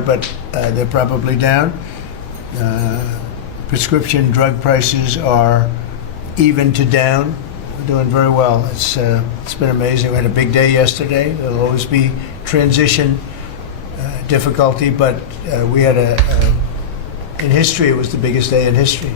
but they're probably down. Prescription drug prices are even to down. We're doing very well. It's been amazing. We had a big day yesterday. There'll always be transition difficulty, but we had in history, it was the biggest day in history,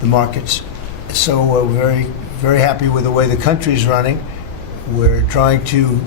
the markets. So we're very, very happy with the way the country's running. We're trying to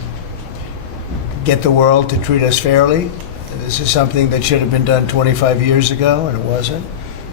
get the world to treat us fairly. This is something that should have been done 25 years ago, and it wasn't.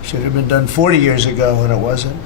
Should have been done 40 years ago, and it wasn't.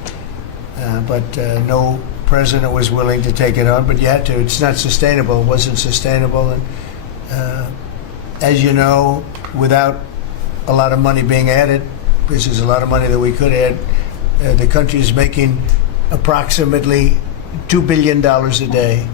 But no president was willing to take it on, but you had to. It's not sustainable. It wasn't sustainable. And as you know, without a lot of money being added, this is a lot of money that we could add, the country is making approximately $2 billion a day.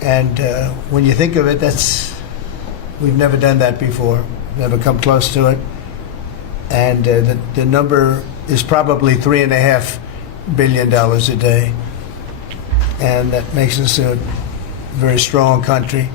And when you think of it, we've never done that before, never come close to it. And the number is probably $3.5 billion a day. And that makes us a very strong country.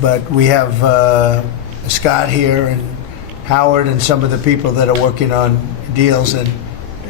But we have Scott here and Howard and some of the people that are working on deals, and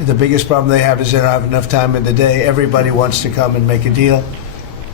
the biggest problem they have is they don't have enough time in the day. Everybody wants to come and make a deal,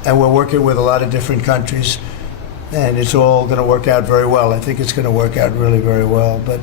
and we're working with a lot of different countries, and it's all going to work out very well. I think it's going to work out really very well, but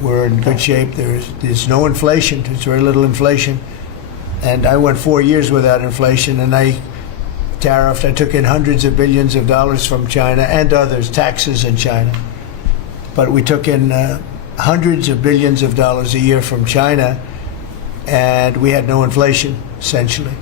we're in good shape. There's no inflation. There's very little inflation, and I went 4 years without inflation, and I took in hundreds of billions of dollars from China and others, taxes in China. But we took in hundreds of billions of dollars a year from China, and we had no inflation, essentially.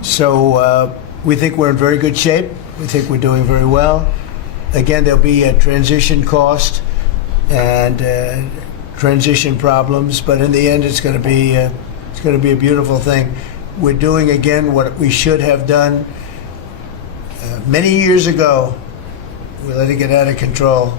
So we think we're in very good shape. We think we're doing very well. Again, there'll be a transition cost and transition problems, but in the end, it's going to be a beautiful thing. We're doing again what we should have done many years ago. We let it get out of control,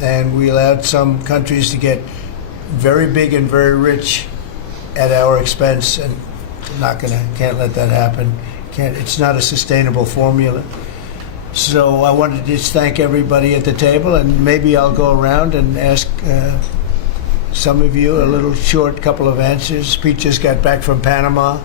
and we allowed some countries to get very big and very rich at our expense, and can't let that happen. It's not a sustainable formula. So I wanted to just thank everybody at the table, and maybe I'll go around and ask some of you a little short couple of answers. Pete just got back from Panama,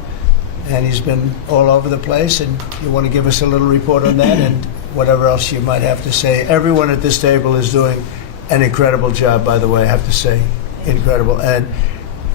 and he's been all over the place, and you want to give us a little report on that and whatever else you might have to say. Everyone at this table is doing an incredible job, by the way, I have to say. Incredible. And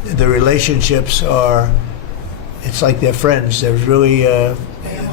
the relationships it's like they're friends. They're really, the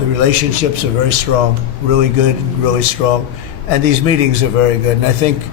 relationships are very strong, really good, really strong. And these meetings are very good. And I think,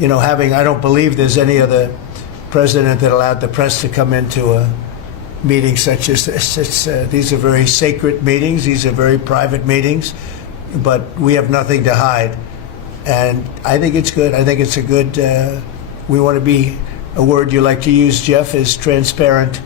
I don't believe there's any other president that allowed the press to come into a meeting such as this. These are very sacred meetings. These are very private meetings. But we have nothing to hide. And I think it's good. I think it's a good, we want to be, a word you like to use, Jeff, is transparent.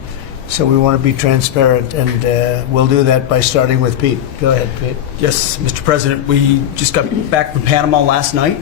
So we want to be transparent, and we'll do that by starting with Pete. Go ahead, Pete. Yes, Mr. President, we just got back from Panama last night.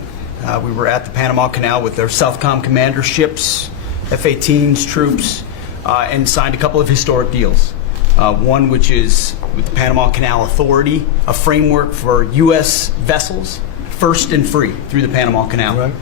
We were at the Panama Canal with their Southcom commander ships, F-18s, troops, and signed a couple of historic deals. One which is with the Panama Canal Authority, a framework for U.S. vessels, first and free through the Panama Canal. Right.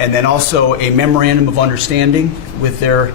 And then also a memorandum of understanding with their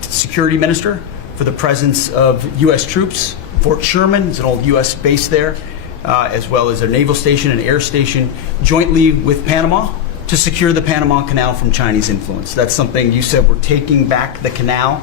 security minister for the presence of U.S. troops. Fort Sherman is an old U.S. base there, as well as a naval station and air station jointly with Panama to secure the Panama Canal from Chinese influence. That's something you said, we're taking back the canal.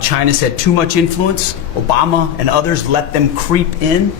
China's had too much influence. Obama and others let them creep in.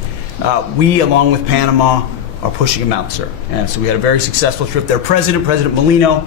We, along with Panama, are pushing them out, sir. And so we had a very successful trip. Their President Molino,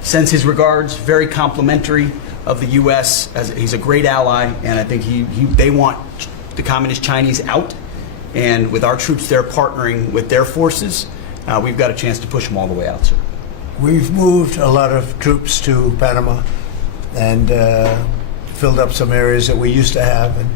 sends his regards, very complimentary of the U.S. He's a great ally, and I think they want the Communist Chinese out. And with our troops there partnering with their forces, we've got a chance to push them all the way out, sir. We've moved a lot of troops to Panama and filled up some areas that we used to have, and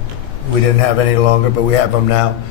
we didn't have any longer, but we have them now.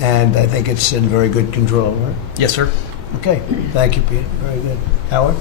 And I think it's in very good control, right? Yes, sir. Okay. Thank you, Pete. Very good. Howard?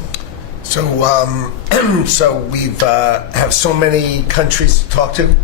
So, so we've have so many countries to talk to.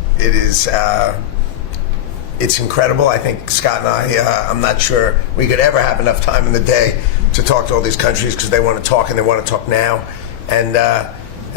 It it's incredible. I think Scott and I'm not sure we could ever have enough time in the day to talk to all these countries because they want to talk and they want to talk now. And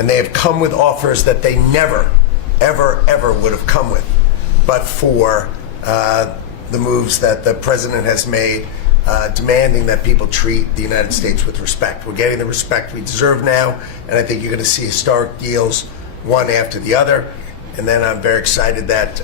they have come with offers that they never, ever, ever would have come with, but for the moves that the president has made, demanding that people treat the United States with respect. We're getting the respect we deserve now, and I think you're going to see historic deals, one after the other. And then I'm very excited that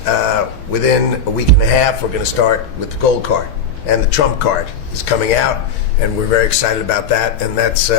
within a week and a half, we're going to start with the gold card, and the Trump card is coming out, and we're very excited about that, and that's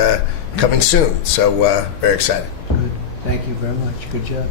coming soon. So very excited. Good. Thank you very much. Good job.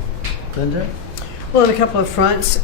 Linda? Well, on a couple of fronts,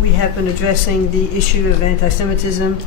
we have been addressing the issue of anti-Semitism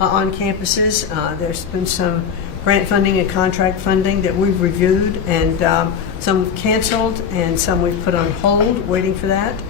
on campuses. There's been some grant funding and contract funding that we've reviewed, and some canceled and some we've put on hold, waiting for that,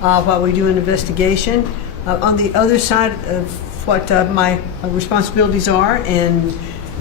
while we do an investigation. On the other side of what my responsibilities are in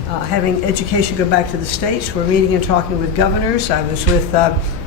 having education go back to the states, we're meeting and talking with governors. I was with,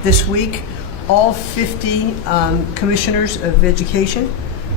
this week, all 50 commissioners of education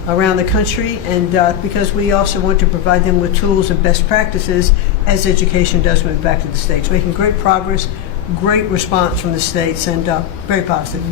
around the country, and because we also want to provide them with tools and best practices as education does move back to the states. Making great progress, great response from the states, and very positive.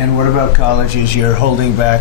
And what about colleges? You're holding back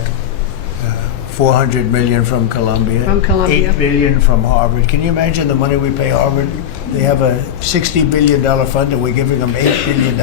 $400 million from Columbia. From Columbia. $8 billion from Harvard. Can you imagine the money we pay Harvard? They have a $60 billion fund, and we're giving them $8 billion,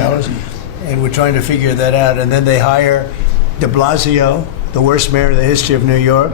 and we're trying to figure that out. And then they hire de Blasio, the worst mayor in the history of New York,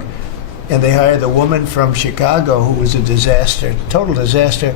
and they hire the woman from Chicago who was a disaster, total disaster,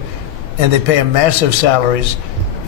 and they pay them massive salaries,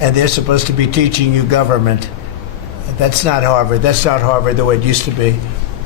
and they're supposed to be teaching you government. That's not Harvard. That's not Harvard the way it used to be.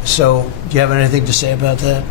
So, do you have anything to say about that?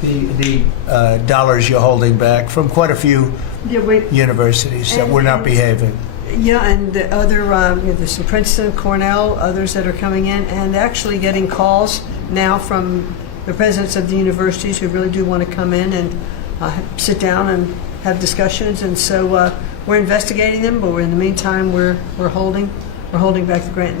The dollars you're holding back from quite a few universities that were not behaving. Yeah, and the other, there's some Princeton, Cornell, others that are coming in, and actually getting calls now from the presidents of the universities who really do want to come in and sit down and have discussions. And so we're investigating them, but in the meantime, we're holding back the grant and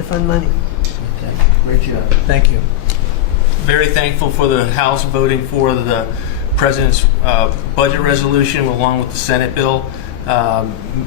the fund money. Okay. Great job. Thank you. Very thankful for the House voting for the President's budget resolution along with the Senate bill.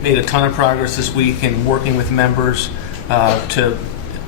Made a ton of progress this week in working with members to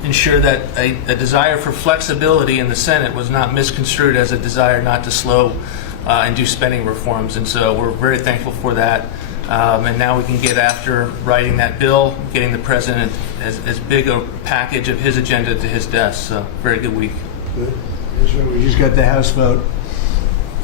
ensure that a desire for flexibility in the Senate was not misconstrued as a desire not to slow and do spending reforms. And so we're very thankful for that. And now we can get after writing that bill, getting the President as big a package of his agenda to his desk. So very good week. Good. That's right. We just got the House vote,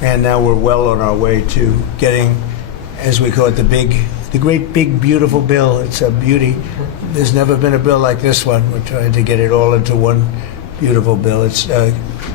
and now we're well on our way to getting, as we call it, the great big beautiful bill. It's a beauty. There's never been a bill like this one. We're trying to get it all into one beautiful bill. It's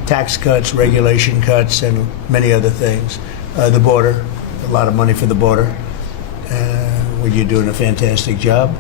tax cuts, regulation cuts, and many other things. The border, a lot of money for the border. Well, you're doing a fantastic job.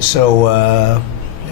So,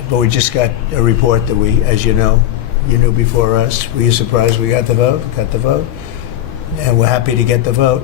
but we just got a report that we, as you know, you knew before us. Were you surprised we got the vote? Got the vote. And we're happy to get the vote.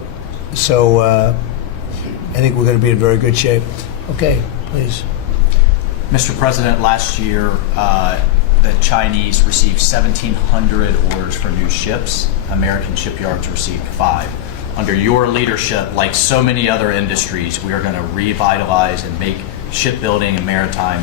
So I think we're going to be in very good shape. Okay, please. Mr. President, last year the Chinese received 1,700 orders for new ships. American shipyards received 5. Under your leadership, like so many other industries, we are going to revitalize and make shipbuilding and maritime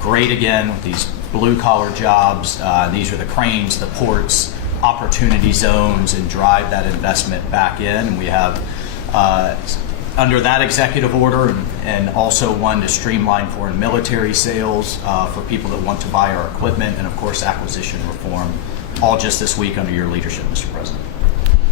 great again with these blue-collar jobs. These are the cranes, the ports, opportunity zones, and drive that investment back in. And we have, under that executive order, and also one to streamline foreign military sales for people that want to buy our equipment, and of course acquisition reform, all just this week under your leadership, Mr. President.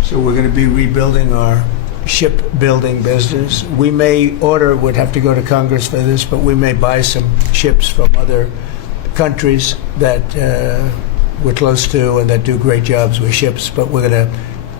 So we're going to be rebuilding our shipbuilding business. We may order, would have to go to Congress for this, but we may buy some ships from other countries that we're close to and that do great jobs with ships, but we're going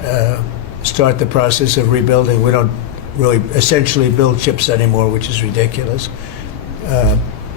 to start the process of rebuilding. We don't really essentially build ships anymore, which is ridiculous.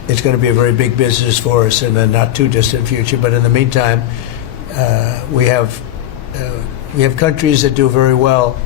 It's going to be a very big business for us in the not too distant future, but in the meantime, we have countries that do very well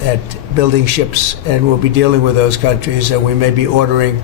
at building ships, and we'll be dealing with those countries, and we may be ordering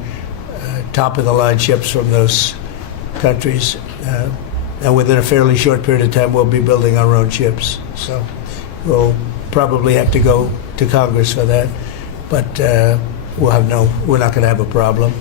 top-of-the-line ships from those countries. And within a fairly short period of time, we'll be building our own ships. So we'll probably have to go to Congress for that, but we're not going to have a problem.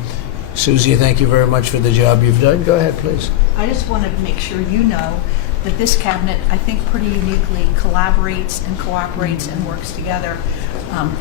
Susie, thank you very much for the job you've done. Go ahead, please. I just want to make sure you know that this cabinet, I think, pretty uniquely collaborates and cooperates and works together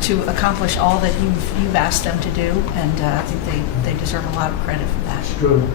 to accomplish all that you've asked them to do, and I think they deserve a lot of credit for that. True.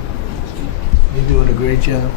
You're doing a great job.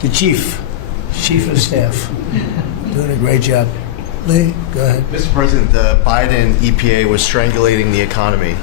The chief of staff, doing a great job. Lee, go ahead. Mr. President, the Biden EPA was strangulating the economy.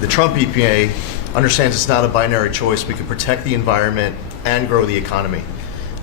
The Trump EPA understands it's not a binary choice. We can protect the environment and grow the economy.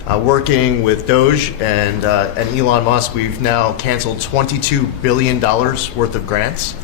Working with Doge and Elon Musk, we've now canceled $22 billion worth of grants.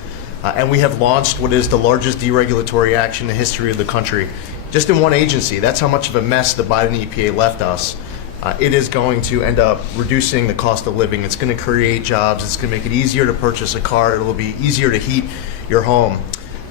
And we have launched what is the largest deregulatory action in the history of the country. Just in one agency. That's how much of a mess the Biden EPA left us. It is going to end up reducing the cost of living. It's going to create jobs. It's going to make it easier to purchase a car. It will be easier to heat your home.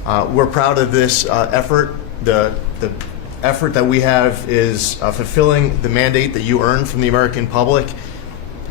We're proud of this effort. The effort that we have is fulfilling the mandate that you earned from the American public.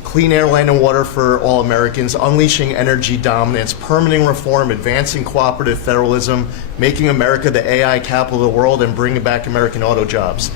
Clean air, land, and water for all Americans, unleashing energy dominance, permitting reform, advancing cooperative federalism, making America the AI capital of the world, and bringing back American auto jobs.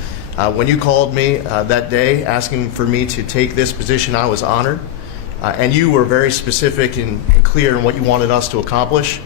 When you called me that day asking for me to take this position, I was honored. And you were very specific and clear in what you wanted us to accomplish.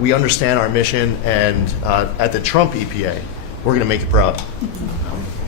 We understand our mission, and at the Trump EPA, we're going to make it proud.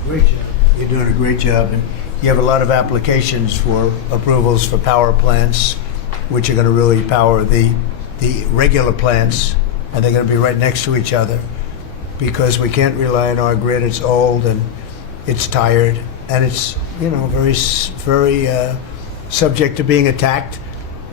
Great job. You're doing a great job. And you have a lot of applications for approvals for power plants, which are going to really power the regular plants, and they're going to be right next to each other because we can't rely on our grid. It's old and it's tired, and it's very subject to being attacked,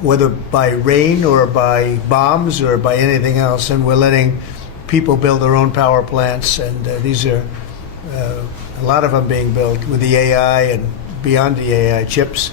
whether by rain or by bombs or by anything else. And we're letting people build their own power plants, and these are a lot of them being built with the AI and beyond the AI chips,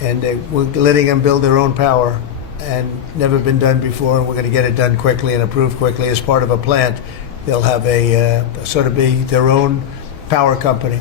and we're letting them build their own power, and never been done before, and we're going to get it done quickly and approved quickly as part of a plant. They'll have a sort of be their own power company,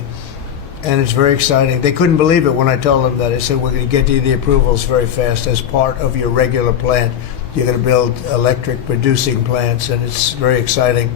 and it's very exciting. They couldn't believe it when I told them that. I said, we're going to get you the approvals very fast as part of your regular plant. You're going to build electric producing plants, and it's very exciting.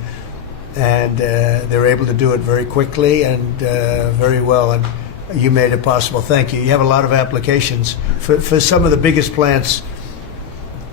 And they're able to do it very quickly and very well, and you made it possible. Thank you. You have a lot of applications for some of the biggest plants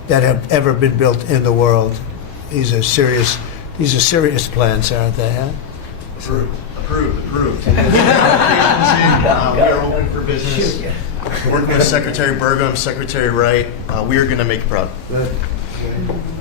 that have ever been built in the world. These are serious plants, aren't they? Huh? Approved. We are open for business. Working with Secretary Burgum, Secretary Wright, we are going to make it proud. Good.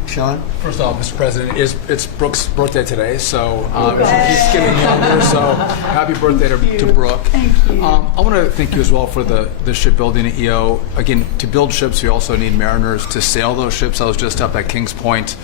Sean? First off, Mr. President, it's Brooke's birthday today, so she's getting younger, so happy birthday to Brooke. Thank you. I want to thank you as well for the shipbuilding at EO. Again, to build ships, we also need mariners to sail those ships. I was just up at Kings Point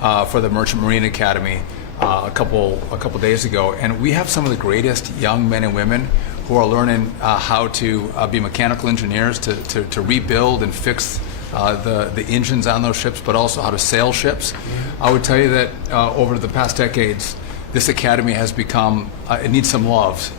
for the Merchant Marine Academy a couple days ago, and we have some of the greatest young men and women who are learning how to be mechanical engineers, to rebuild and fix the engines on those ships, but also how to sail ships. I would tell you that over the past decades, this academy has become, it needs some love.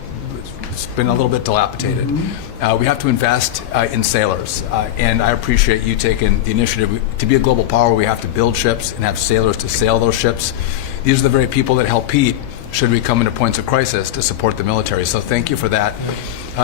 It's been a little bit dilapidated. We have to invest in sailors, and I appreciate you taking the initiative. To be a global power, we have to build ships and have sailors to sail those ships. These are the very people that help Pete should we come into points of crisis to support the military. So thank you for that.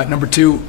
Number two,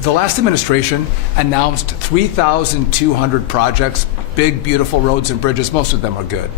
the last administration announced 3,200 projects, big, beautiful roads and bridges. Most of them are good.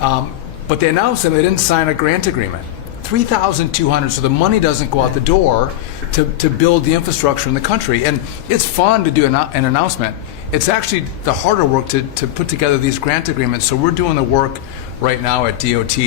But they announced them, they didn't sign a grant agreement. 3,200, so the money doesn't go out the door to build the infrastructure in the country. And it's fun to do an announcement. It's actually the harder work to put together these grant agreements. So we're doing the work right now at DOT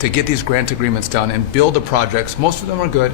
to get these grant agreements done and build the projects. Most of them are good.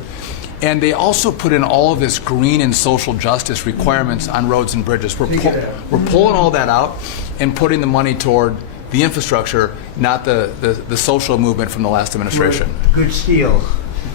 And they also put in all of this green and social justice requirements on roads and bridges. We're pulling all that out and putting the money toward the infrastructure, not the social movement from the last administration. Good steel,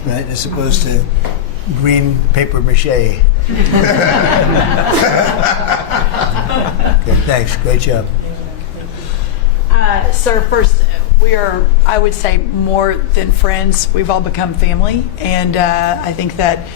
right, as opposed to green paper mache. Okay, thanks. Great job. Sir, first, we are, I would say, more than friends. We've all become family, and I think that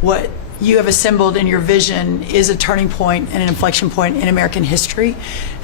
what you have assembled in your vision is a turning point and an inflection point in American history.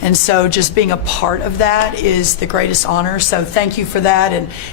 And so just being a part of that is the greatest honor. So thank you for that.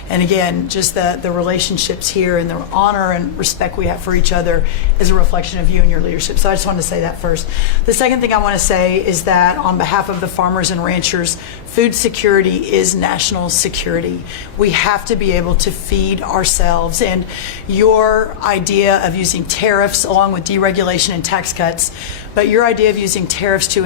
And again, just the relationships here and the honor and respect we have for each other is a reflection of you and your leadership. So I just wanted to say that first. The second thing I want to say is that on behalf of the farmers and ranchers, food security is national security. We have to be able to feed ourselves. And your idea of using tariffs along with deregulation and tax cuts, but your idea of using tariffs to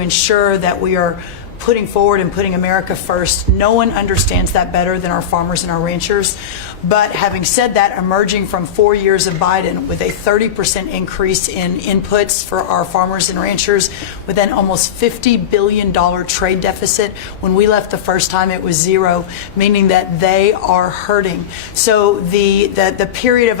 ensure that we are putting forward and putting America first, no one understands that better than our farmers and our ranchers. But having said that, emerging from 4 years of Biden with a 30% increase in inputs for our farmers and ranchers, with an almost $50 billion trade deficit. When we left the first time, it was zero, meaning that they are hurting. So the period of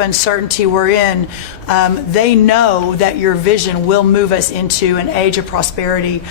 uncertainty we're in, they know that your vision will move us into an age of prosperity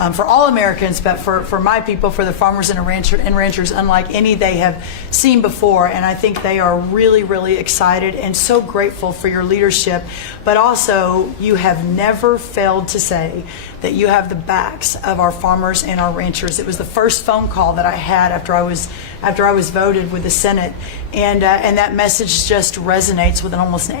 for all Americans, but for my people, for the farmers and ranchers, unlike any they have seen before. And I think they are really, really excited and so grateful for your leadership. But also, you have never failed to say that you have the backs of our farmers and our ranchers. It was the first phone call that I had after I was voted with the Senate, and that message just resonates with almost an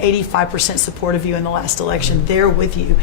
85% support of you in the last election. They're with you.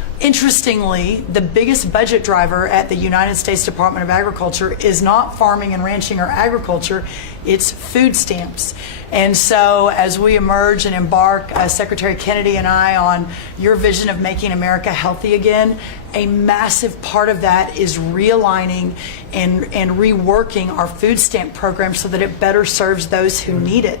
Interestingly, the biggest budget driver at the United States Department of Agriculture is not farming and ranching or agriculture, it's food stamps. And so as we emerge and embark, Secretary Kennedy and I, on your vision of making America healthy again, a massive part of that is realigning and reworking our food stamp program so that it better serves those who need it.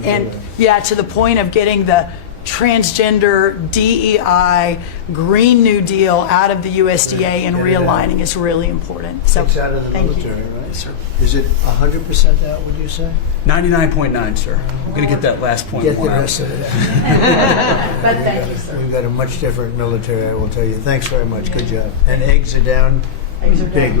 And yeah, to the point of getting the transgender, DEI, Green New Deal out of the USDA and realigning is really important. So It's out of the military, right? Yes, sir. Is it 100% out, would you say? 99.9, sir. I'm going to get that last point. Get the rest of it out. But thank you, sir. We've got a much different military, I will tell you. Thanks very much. Good job. And eggs are down. Eggs are Big, down.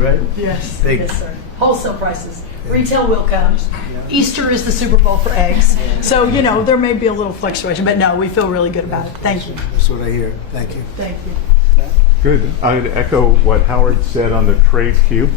right? Yes. Big. Yes, sir. Wholesale prices. Retail will come. Easter is the Super Bowl for eggs. So, there may be a little fluctuation, but no, we feel really good about it. Thank you. That's what I hear. Thank you. Thank you. Good. I'd echo what Howard said on the trade queue,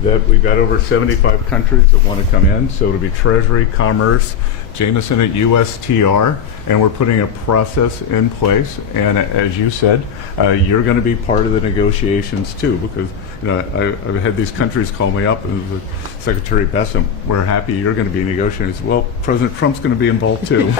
that we've got over 75 countries that want to come in. So it'll be Treasury, Commerce, Jameson at USTR, and we're putting a process in place. And as you said, you're going to be part of the negotiations too, because I've had these countries call me up and Secretary Bessem, we're happy you're going to be negotiating. Well, President Trump's going to be involved too.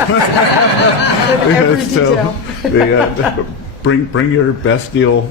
Every detail. So bring your best deal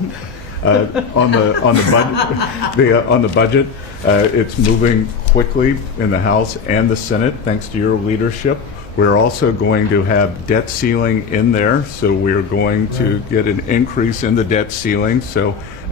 on the budget. It's moving quickly in the House and the Senate, thanks to your leadership. We're also going to have debt ceiling in there, so we're going to get an increase in the debt ceiling.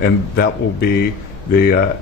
And that will be the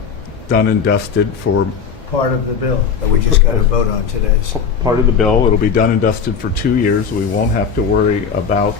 done and dusted for Part of the bill that we just got to vote on today. So. part of the bill. It'll be done and dusted for 2 years. We won't have to worry about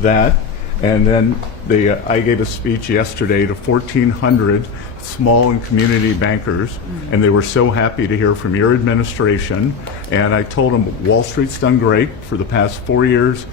that. And then I gave a speech yesterday to 1,400 small and community bankers, and they were so happy to hear from your administration. And I told them Wall Street's done great for the past 4 years,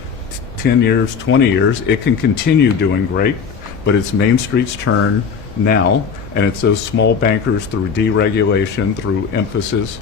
10 years, 20 years. It can continue doing great, but it's Main Street's turn now, and it's those small bankers through deregulation, through emphasis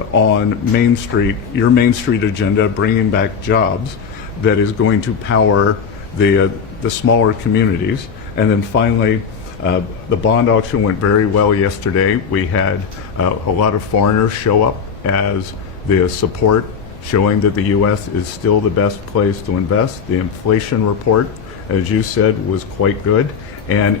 on Main Street, your Main Street agenda, bringing back jobs, that is going to power the smaller communities. And then finally, the bond auction went very well yesterday. We had a lot of foreigners show up as the support, showing that the U.S. is still the best place to invest. The inflation report, as you said, was quite good. And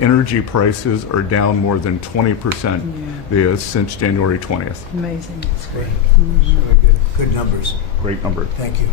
energy prices are down more than 20% since January 20th. Amazing. That's great. Very good. Good numbers. Great number. Thank you.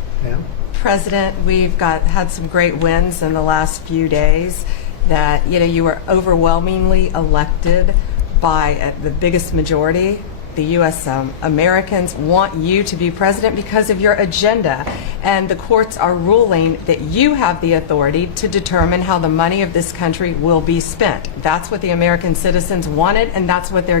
Pam? President, we've had some great wins in the last few days. That you were overwhelmingly elected by the biggest majority the U.S. Americans want you to be president because of your agenda. And the courts are ruling that you have the authority to determine how the money of this country will be spent. That's what the American citizens wanted, and that's what they're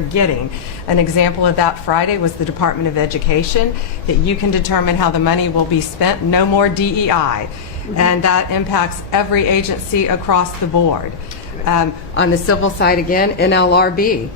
getting. An example of that Friday was the Department of Education, that you can determine how the money will be spent. No more DEI. And that impacts every agency across the board. On the civil side, again, NLRB.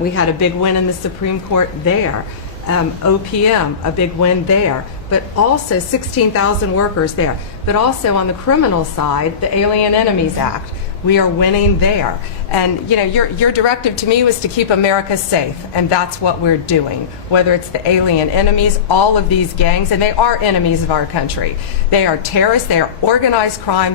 We had a big win in the Supreme Court there. OPM, a big win there. But also 16,000 workers there. But also on the criminal side, the Alien Enemies Act. We are winning there. And you know, your directive to me was to keep America safe, and that's what we're doing. Whether it's the alien enemies, all of these gangs, and they are enemies of our country. They are terrorists, they are organized crime,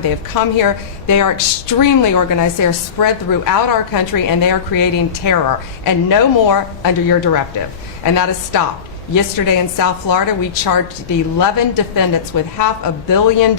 they have come here, they are extremely organized, they are spread throughout our country, and they are creating terror. And no more under your directive. And that is stopped. Yesterday in South Florida, we charged 11 defendants with $500 million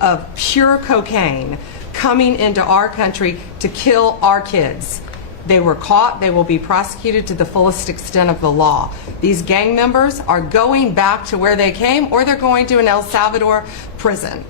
of pure cocaine coming into our country to kill our kids. They were caught. They will be prosecuted to the fullest extent of the law. These gang members are going back to where they came, or they're going to an El Salvador prison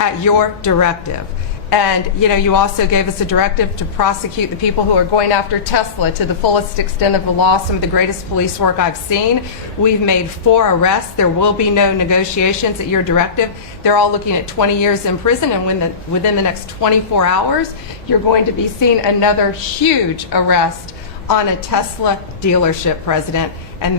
at your directive. And you know, you also gave us a directive to prosecute the people who are going after Tesla to the fullest extent of the law. Some of the greatest police work I've seen. We've made 4 arrests. There will be no negotiations at your directive. They're all looking at 20 years in prison, and within the next 24 hours, you're going to be seeing another huge arrest on a Tesla dealership, President. And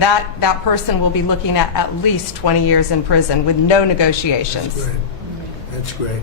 that person will be looking at least 20 years in prison with no negotiations. That's great. That's great.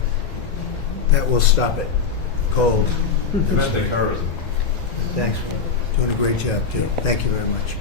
That will stop it. Cold. Domestic terrorism. Thanks. Doing a great job, too. Thank you very much.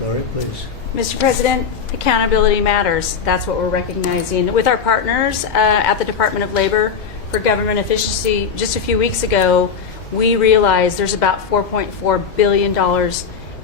Lori, please. Mr. President, accountability matters. That's what we're recognizing. With our partners at the Department of Labor for Government Efficiency, just a few weeks ago, we realized there's about $4.4 billion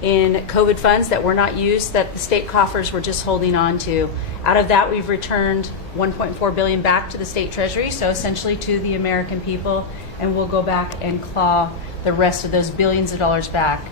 in COVID funds that were not used, that the state coffers were just holding on to. Out of that, we've returned $1.4 billion back to the state treasury, so essentially to the American people, and we'll go back and claw the rest of those billions of dollars back.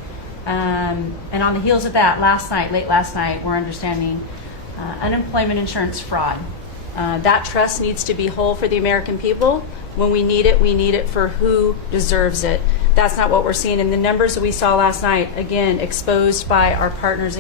And on the heels of that, late last night, we're understanding unemployment insurance fraud. That trust needs to be whole for the American people. When we need it for who deserves it. That's not what we're seeing. And the numbers that we saw last night, again, exposed by our partners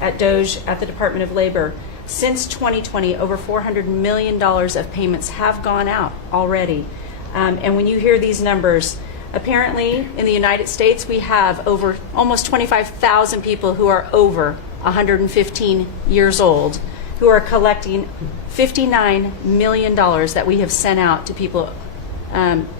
at DOJ, at the Department of Labor. Since 2020, over $400 million of payments have gone out already. And when you hear these numbers, apparently in the United States, we have over almost 25,000 people who are over 115 years old who are collecting $59 million that we have sent out to people.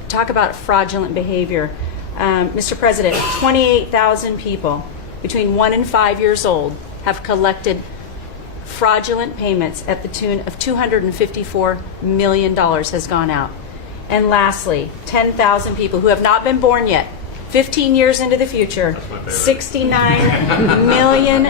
Talk about fraudulent behavior. Mr. President, 28,000 people between 1 and 5 years old have collected fraudulent payments at the tune of $254 million has gone out. And lastly, 10,000 people who have not been born yet, 15 years into the future, $69 million,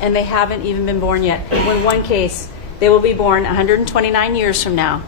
and they haven't even been born yet. In one case, they will be born 129 years from now.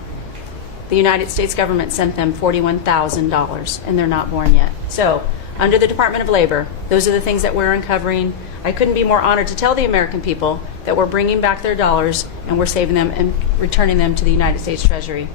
The United States government sent them $41,000, and they're not born yet. So, under the Department of Labor, those are the things that we're uncovering. I couldn't be more honored to tell the American people that we're bringing back their dollars and we're saving them and returning them to the United States Treasury.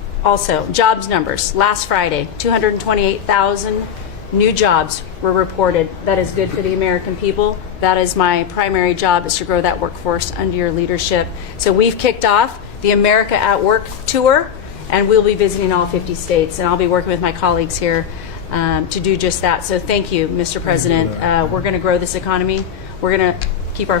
Also, jobs numbers. Last Friday, 228,000 new jobs were reported. That is good for the American people. That is my primary job, is to grow that workforce under your leadership. So we've kicked off the America at Work tour, and we'll be visiting all 50 states, and I'll be working with my colleagues here to do just that. So thank you, Mr. President. We're going to grow this economy. We're going to keep our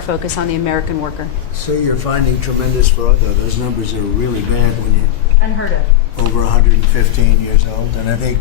focus on the American worker. So you're finding tremendous fraud, though. Those numbers are really bad when you're Unheard of. over 115 years old. And I think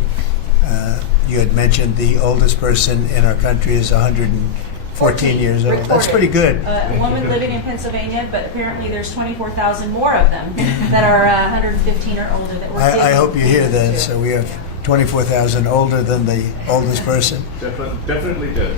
you had mentioned the oldest person in our country is 114 years old. That's pretty good. A woman living in Pennsylvania, but apparently there's 24,000 more of them that are 115 or older. That we're I hope you hear that. too. So we have 24,000 older than the oldest person. Definitely did.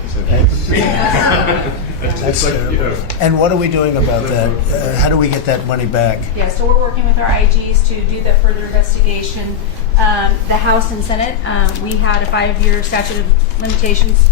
That's terrible. And what are we doing about that? How do we get that money back? Yeah, so we're working with our IGs to do that further investigation. The House and Senate, we had a 5-year statute of limitations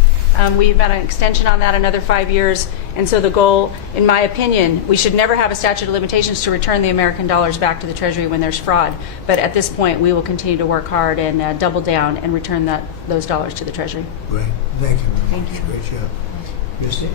We've got an extension on that another 5 years. And so the goal, in my opinion, we should never have a statute of limitations to return the American dollars back to the Treasury when there's fraud. But at this point, we will continue to work hard and double down and return those dollars to the Treasury. Great. Thank you. Thank you. Great job. Christy?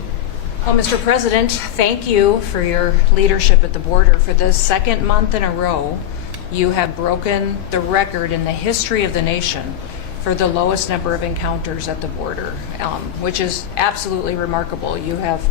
Well, Mr. President, thank you for your leadership at the border. For the second month in a row, you have broken the record in the history of the nation for the lowest number of encounters at the border, which is absolutely remarkable. You have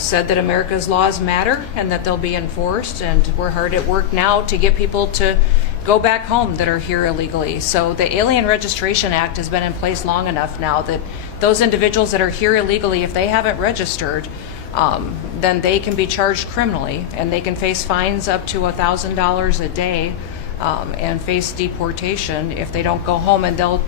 said that America's laws matter and that they'll be enforced, and we're hard at work now to get people to go back home that are here illegally. So the Alien Registration Act has been in place long enough now that those individuals that are here illegally, if they haven't registered, then they can be charged criminally, and they can face fines up to $1,000 a day and face deportation if they don't go home, and they'll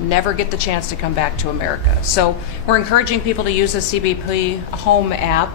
never get the chance to come back to America. So we're encouraging people to use the CBP Home app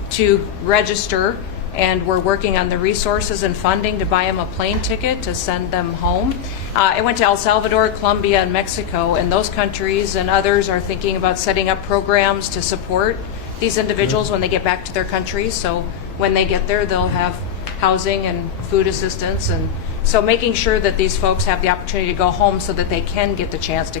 to register, and we're working on the resources and funding to buy them a plane ticket to send them home. I went to El Salvador, Colombia, and Mexico, and those countries and others are thinking about setting up programs to support these individuals when they get back to their countries. So when they get there, they'll have housing and food assistance, and so making sure that these folks have the opportunity to go home so that they can get the chance to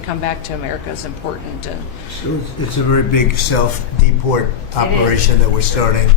come back to America is important. And So it's a very big self-deport operation that we're starting.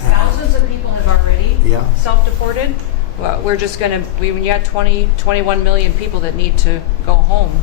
thousands of people have already Yeah. self-deported. Well, we're just going to, when you got 21 million people that need to go home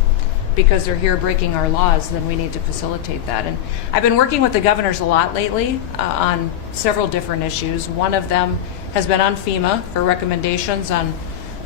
because they're here breaking our laws, then we need to facilitate that. And I've been working with the governors a lot lately on several different issues. One of them has been on FEMA for recommendations on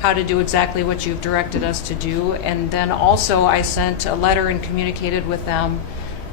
how to do exactly what you've directed us to do. And then also I sent a letter and communicated with them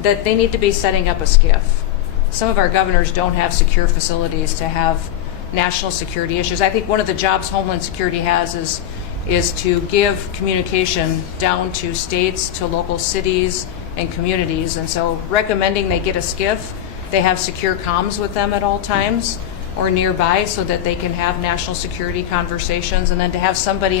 that they need to be setting up a SCIF. Some of our governors don't have secure facilities to have national security issues. I think one of the jobs Homeland Security has is to give communication down to states, to local cities and communities. And so recommending they get a SCIF, they have secure comms with them at all times or nearby so that they can have national security conversations, and then to have somebody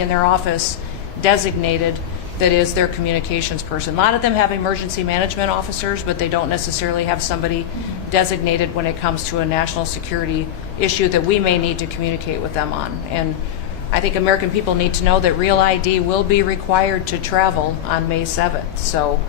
in their office designated that is their communications person. A lot of them have emergency management officers, but they don't necessarily have somebody designated when it comes to a national security issue that we may need to communicate with them on. And I think American people need to know that Real ID will be required to travel on May 7th. So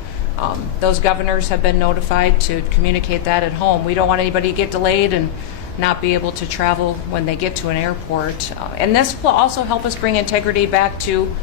those governors have been notified to communicate that at home. We don't want anybody to get delayed and not be able to travel when they get to an airport. And this will also help us bring integrity back to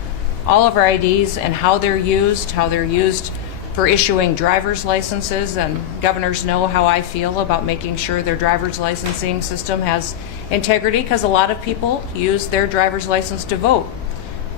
all of our IDs and how they're used for issuing driver's licenses. And governors know how I feel about making sure their driver's licensing system has integrity, because a lot of people use their driver's license to vote.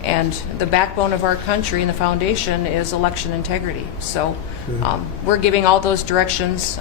And the backbone of our country and the foundation is election integrity. So we're giving all those directions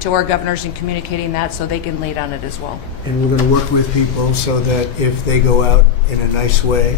to our governors and communicating that so they can lead on it as well. And we're going to work with people so that if they go out in a nice way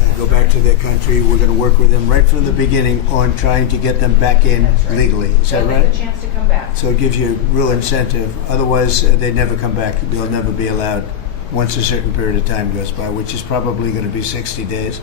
and go back to their country, we're going to work with them right from the beginning on trying to get them back in legally. Is that right? They'll get a chance to come back. So it gives you real incentive. Otherwise, they never come back. They'll never be allowed once a certain period of time goes by, which is probably going to be 60 days.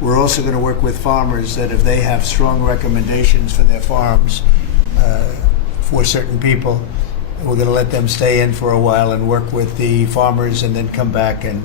We're also going to work with farmers that if they have strong recommendations for their farms for certain people, we're going to let them stay in for a while and work with the farmers and then come back and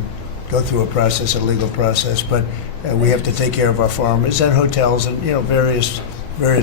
go through a process, a legal process. But we have to take care of our farmers and hotels and various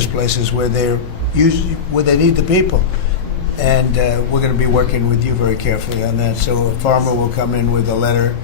places where they need the people. And we're going to be working with you very carefully on that. So a farmer will come in with a letter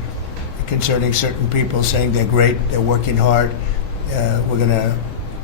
concerning certain people saying they're great, they're working hard. We're going to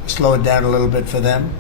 slow it down a little bit for them,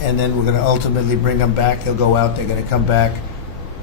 and then we're going to ultimately bring them back. They'll go out, they're going to come back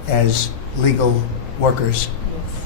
as legal workers.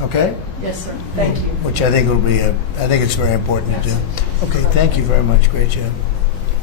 Okay? Yes, sir. Thank you. Which I think will be I think it's very important to do. Okay, thank you very much. Great job.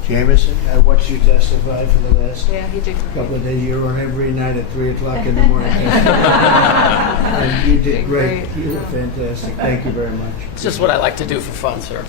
Jameson, I watched you testify for the last couple of days. You're on every night at 3 o'clock in the morning. And you did great. You were fantastic. Thank you very much. It's just what I like to do for fun, sir.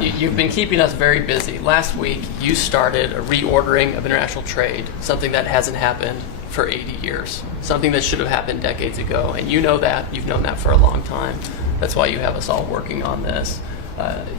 You've been keeping us very busy. Last week, you started a reordering of international trade, something that hasn't happened for 80 years, something that should have happened decades ago. And you know that. You've known that for a long time. That's why you have us all working on this.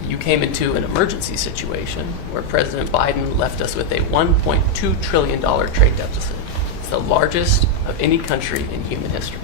you came into an emergency situation where President Biden left us with a $1.2 trillion trade deficit. It's the largest of any country in human history,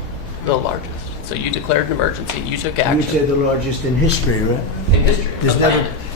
the largest. So you declared an emergency, you took You would say action the largest in history, right? in history.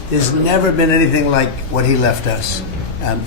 There's never been anything like what he left us.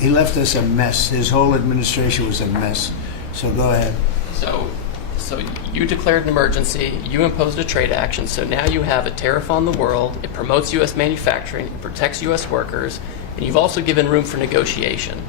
He left us a mess. His whole administration was a mess. So go ahead. So you declared an emergency, you imposed a trade action, so now you have a tariff on the world, it promotes U.S. manufacturing, it protects U.S. workers, and you've also given room for negotiation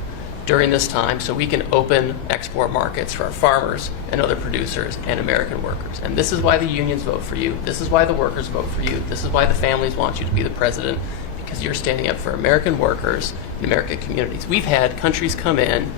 during this time so we can open export markets for our farmers and other producers and American workers. And this is why the unions vote for you, this is why the workers vote for you, this is why the families want you to be the president, because you're standing up for American workers and American communities. We've had countries come in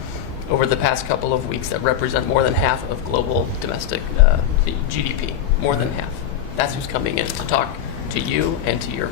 over the past couple of weeks that represent more than half of global domestic GDP, more than half. That's who's coming in to talk to you and to your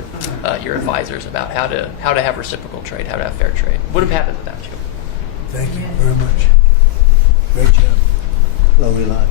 advisors about how to have reciprocal trade, how to have fair trade. Would have happened without you. Thank you very much. Great job. Lovely line.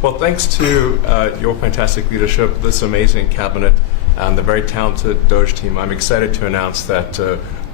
Well, thanks to your fantastic leadership, this amazing cabinet, and the very talented DOGE team, I'm excited to announce that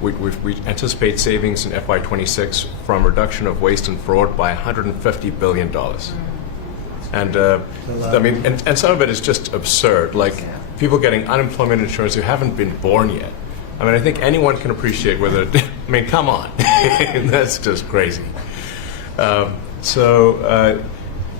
we anticipate savings in FY26 from reduction of waste and fraud by $150 billion. And I mean, and some of it is just absurd, like people getting unemployment insurance who haven't been born yet. I mean, I think anyone can appreciate whether, I mean, come on, that's just crazy. You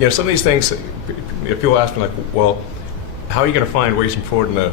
know, some of these things, if people ask me like, well, how are you going to find waste and fraud in the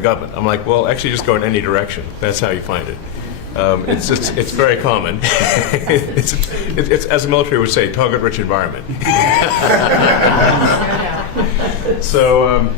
government? I'm like, well, actually just go in any direction. That's how you find it. It's very common. it's as the military would say, target-rich environment. So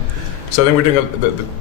I think we're doing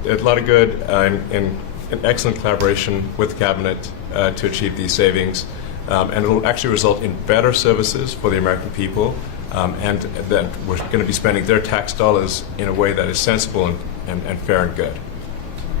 a lot of good and excellent collaboration with the cabinet to achieve these savings, and it will actually result in better services for the American people, and that we're going to be spending their tax dollars in a way that is sensible and fair and good.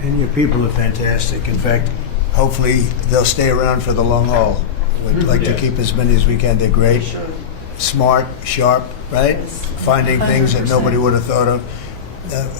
And your people are fantastic. In fact, hopefully they'll stay around for the long haul. We'd like to keep as many as we can. They're great, smart, sharp, right? Finding things that nobody would have thought of.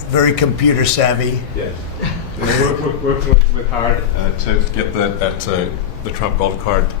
Very computer savvy. Yes. We're working hard to get the Trump Gold Card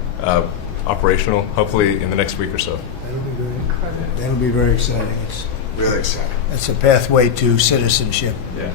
operational, hopefully in the next week or so. That'll be great. That'll be very exciting. It's Really exciting. That's a pathway to citizenship Yeah.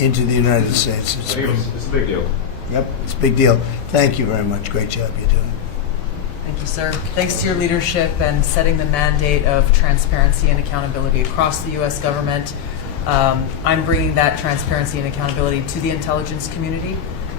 into the United States. It's a big deal. Yep, it's a big deal. Thank you very much. Great job you're doing. Thank you, sir. Thanks to your leadership and setting the mandate of transparency and accountability across the U.S. government. I'm bringing that transparency and accountability to the intelligence community,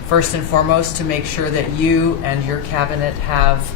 first and foremost, to make sure that you and your cabinet have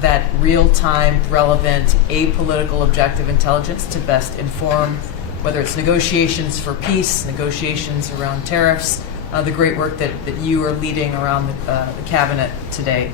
that real-time, relevant, apolitical, objective intelligence to best inform, whether it's negotiations for peace, negotiations around tariffs, the great work that you are leading around the cabinet today.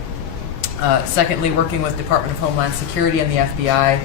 Secondly, working with Department of Homeland Security and the FBI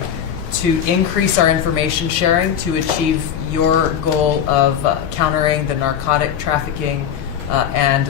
to increase our information sharing to achieve your goal of countering the narcotic trafficking and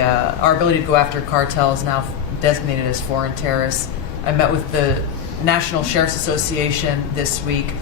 our ability to go after cartels now designated as foreign terrorists. I met with the National Sheriff's Association this week,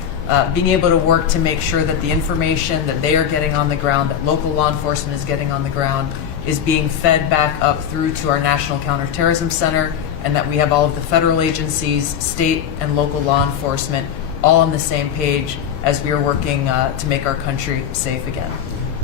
being able to work to make sure that the information that they are getting on the ground, that local law enforcement is getting on the ground, is being fed back up through to our National Counterterrorism Center, and that we have all of the federal agencies, state and local law enforcement, all on the same page as we are working to make our country safe again.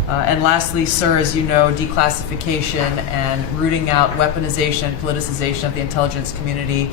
And lastly, sir, as you know, declassification and rooting out weaponization and politicization of the intelligence community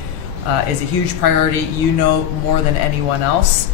is a huge priority. You know more than anyone else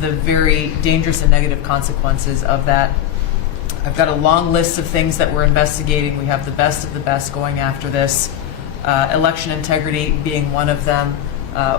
the very dangerous and negative consequences of that. I've got a long list of things that we're investigating. We have the best of the best going after this. Election integrity being one of them.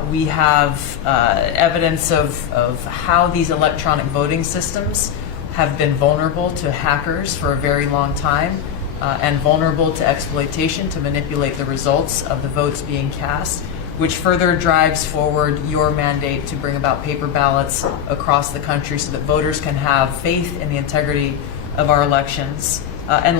We have evidence of how these electronic voting systems have been vulnerable to hackers for a very long time and vulnerable to exploitation to manipulate the results of the votes being cast, which further drives forward your mandate to bring about paper ballots across the country so that voters can have faith in the integrity of our elections. And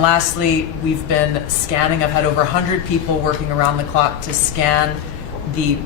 lastly, we've been scanning. I've had over 100 people working around the clock to scan the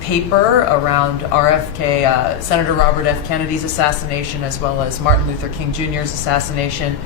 paper around RFK, Senator Robert F. Kennedy's assassination, as well as Martin Luther King Jr.'s assassination,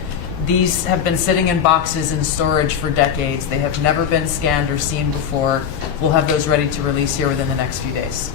These have been sitting in boxes in storage for decades. They have never been scanned or seen before. We'll have those ready to release here within the next few days.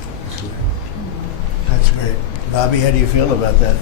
That's great. Bobby, how do you feel about that?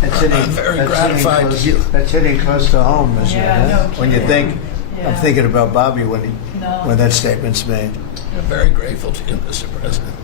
That's hitting, I'm very that's gratified hitting close, that's hitting close to home, isn't it? no When you think, Yeah. I'm thinking about Bobby when that statement's made. I'm very grateful to you, Mr. President.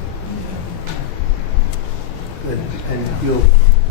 And you'll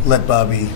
let Bobby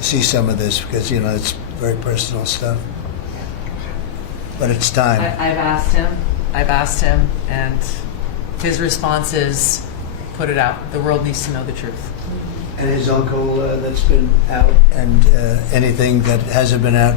see some of this because, it's very personal stuff. But it's time. I've asked him, and his response is, put it out. The world needs to know the truth. And his uncle that's been out and anything that hasn't been out,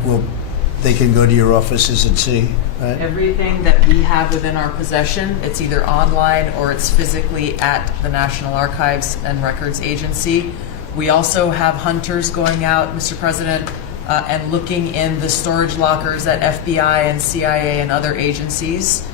they can go to your offices and see, right? Everything that we have within our possession, it's either online or it's physically at the National Archives and Records Agency. We also have hunters going out, Mr. President, and looking in the storage lockers at FBI and CIA and other agencies,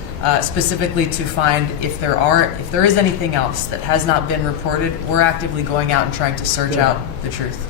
specifically to find if there is anything else that has not been reported. We're actively going out and trying to search out the truth.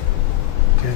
Okay.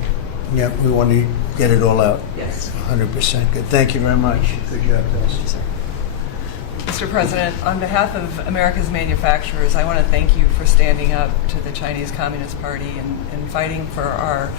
Yeah, we want to get it all out. Yes. 100%. Good. Thank you very much. Good job, guys. Mr. President, on behalf of America's manufacturers, I want to thank you for standing up to the Chinese Communist Party and fighting for our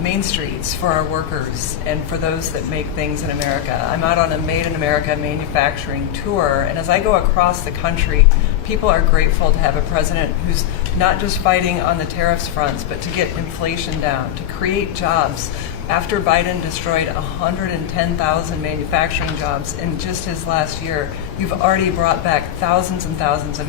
main streets, for our workers, and for those that make things in America. I'm out on a Made in America manufacturing tour, and as I go across the country, people are grateful to have a president who's not just fighting on the tariffs fronts, but to get inflation down, to create jobs. After Biden destroyed 110,000 manufacturing jobs in just his last year, you've already brought back thousands and thousands of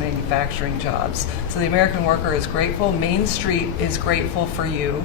manufacturing jobs. So the American worker is grateful. Main Street is grateful for you.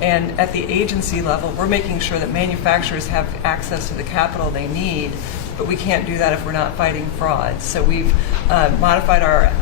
And at the agency level, we're making sure that manufacturers have access to the capital they need, but we can't do that if we're not fighting fraud. So we've modified our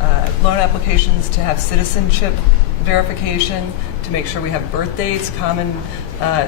loan applications to have citizenship verification, to make sure we have birth dates, common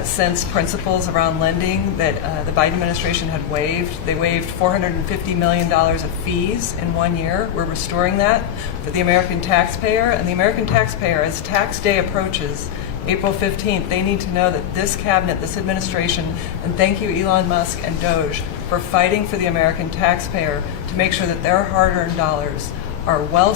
sense principles around lending that the Biden administration had waived. They waived $450 million of fees in 1 year. We're restoring that for the American taxpayer. And the American taxpayer, as tax day approaches, April 15th, they need to know that this cabinet, this administration, and thank you Elon Musk and Doge for fighting for the American taxpayer to make sure that their hard-earned dollars are well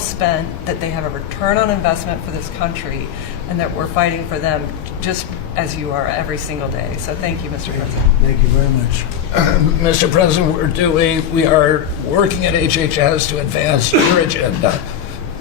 spent, that they have a return on investment for this country, and that we're fighting for them just as you are every single day. So thank you, Mr. President. Thank you very much. Mr. President, we are working at HHS to advance your agenda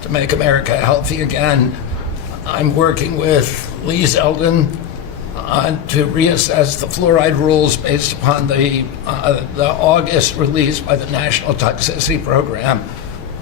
to make America healthy again. I'm working with Lee Zeldin to reassess the fluoride rules based upon the August release by the National Toxicity Program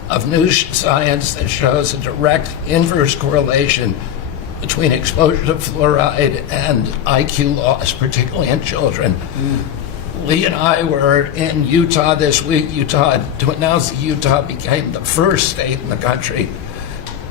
of new science that shows a direct inverse correlation between exposure to fluoride and IQ loss, particularly in children. Lee and I were in Utah this week, to announce that Utah became the first state in the country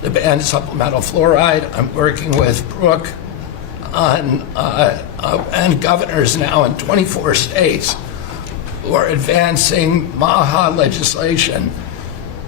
to ban supplemental fluoride. I'm working with Brooke and governors now in 24 states who are advancing MAHA legislation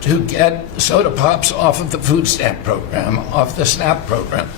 to get soda pops off of the food stamp program, off the SNAP program.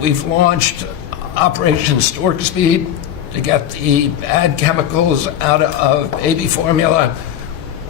We've launched Operation Stork Speed to get the bad chemicals out of baby formula.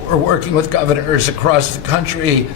We're working with governors across the country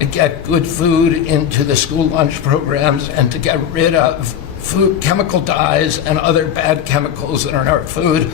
to get good food into the school lunch programs and to get rid of food chemical dyes and other bad chemicals that are in our food.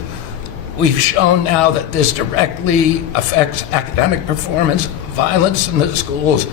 We've shown now that this directly affects academic performance, violence in the schools,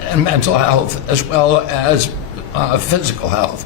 and mental health, as well as physical health.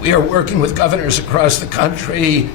We are working with governors across the country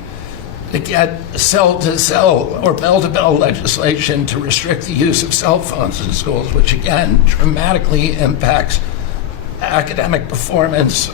to get cell-to-cell or bell-to-bell legislation to restrict the use of cell phones in schools, which again dramatically impacts academic performance.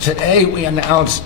Today we announced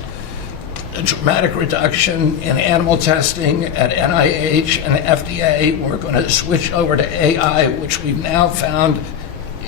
a dramatic reduction in animal testing at NIH and FDA. We're going to switch over to AI, which we've now found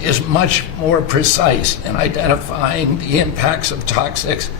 is much more precise in identifying the impacts of toxics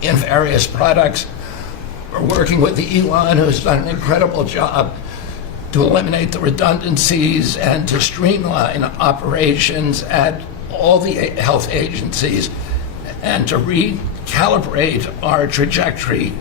in various products. We're working with Elon, who's done an incredible job to eliminate the redundancies and to streamline operations at all the health agencies and to calibrate our trajectory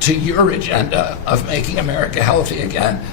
to your agenda of making America healthy again.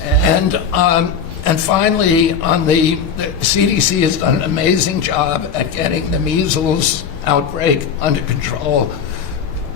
And finally, on the CDC has done an amazing job at getting the measles outbreak under control.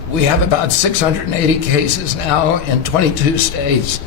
We have about 680 cases now in 22 states,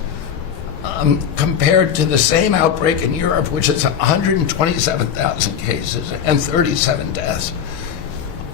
compared to the same outbreak in Europe, which is 127,000 cases and 37 deaths.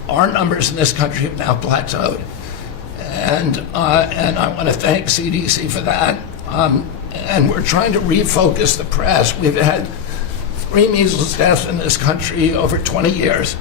Our numbers in this country have now plateaued. And I want to thank CDC for that. And we're trying to refocus the press. We've had 3 measles deaths in this country over 20 years.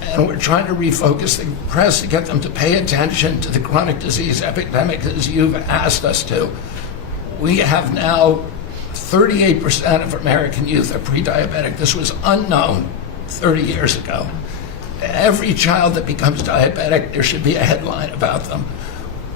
And we're trying to refocus the press to get them to pay attention to the chronic disease epidemic as you've asked us to. We have now 38% of American youth are pre-diabetic. This was unknown 30 years ago. Every child that becomes diabetic, there should be a headline about them.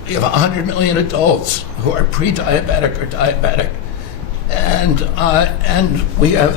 We have 100 million adults who are pre-diabetic or diabetic. And we have,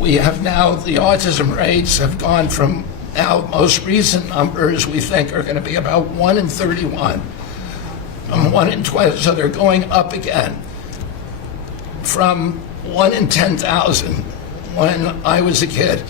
we have now, the autism rates have gone from now most recent numbers we think are going to be about 1 in 31, 1 in 20, so they're going up again from 1 in 10,000 when I was a kid.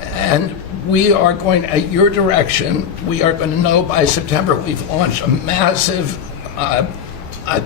And we are going, at your direction, we are going to know by September. We've launched a massive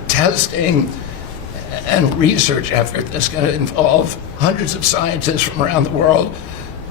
testing and research effort that's going to involve hundreds of scientists from around the world.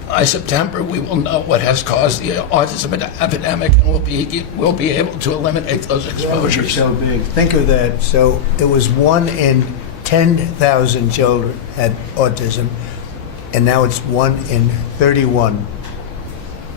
By September, we will know what has caused the autism epidemic, and we'll be able to eliminate those exposures. So big. Think of that. So it was 1 in 10,000 children had autism, and now it's 1 in 31.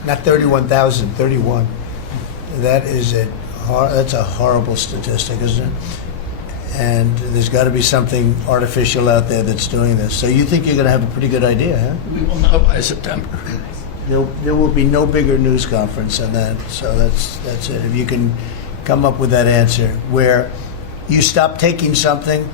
Not 31,000, 31. That's a horrible statistic, isn't it? And there's got to be something artificial out there that's doing this. So you think you're going to have a pretty good idea, huh? We will know by September. There will be no bigger news conference than that. So that's it. If you can come up with that answer where you stop taking something,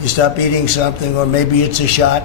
you stop eating something, or maybe it's a shot,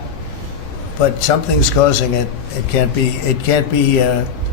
but something's causing it. It can't be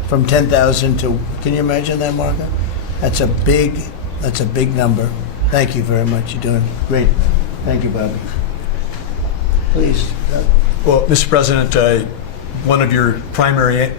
from 10,000 to. Can you imagine that, Marco? That's a big number. Thank you very much. You're doing great. Thank you, Bobby. Please. Well, Mr. President, one of your primary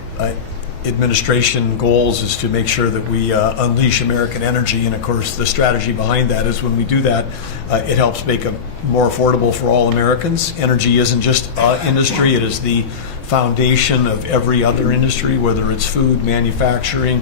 administration goals is to make sure that we unleash American energy, and of course the strategy behind that is when we do that, it helps make it more affordable for all Americans. Energy isn't just industry, it is the foundation of every other industry, whether it's food, manufacturing,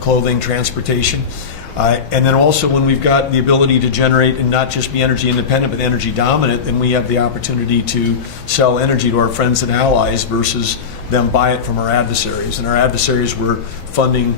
clothing, transportation. And then also when we've got the ability to generate and not just be energy independent but energy dominant, then we have the opportunity to sell energy to our friends and allies versus them buy it from our adversaries. And our adversaries were funding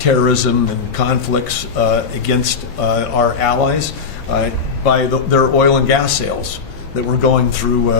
terrorism and conflicts against our allies by their oil and gas sales that were going through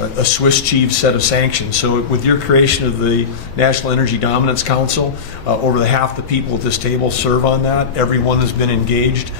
a Swiss cheese set of sanctions. So with your creation of the National Energy Dominance Council, over half the people at this table serve on that. Everyone has been engaged,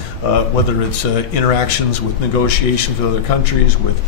whether it's interactions with negotiations with other countries, with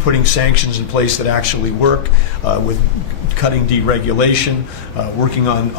putting sanctions in place that actually work, with cutting deregulation, working on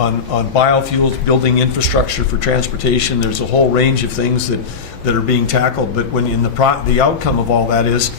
biofuels, building infrastructure for transportation. There's a whole range of things that are being tackled. But when the outcome of all that is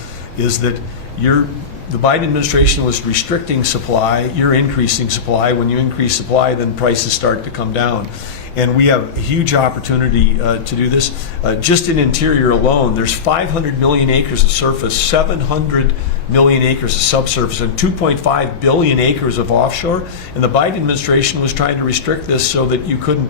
that the Biden administration was restricting supply, you're increasing supply. When you increase supply, then prices start to come down. And we have a huge opportunity to do this. Just in interior alone, there's 500 million acres of surface, 700 million acres of subsurface, and 2.5 billion acres of offshore. And the Biden administration was trying to restrict this so that you couldn't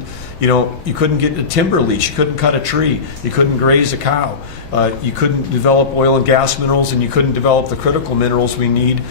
get a timber lease, you couldn't cut a tree, you couldn't graze a cow, you couldn't develop oil and gas minerals, and you couldn't develop the critical minerals we need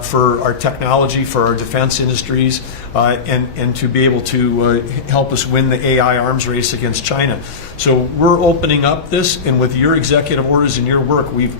for our technology, for our defense industries, and to be able to help us win the AI arms race against China. So we're opening up this, and with your executive orders and your work, we've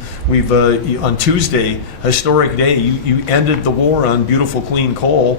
on Tuesday, historic day, you ended the war on beautiful clean coal,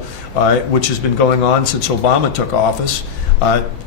which has been going on since Obama took office.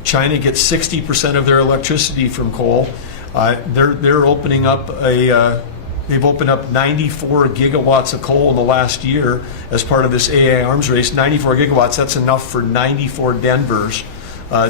China gets 60% of their electricity from coal. They're opening up a They've opened up 94 gigawatts of coal in the last year as part of this AA arms race. 94 gigawatts, that's enough for 94 Denvers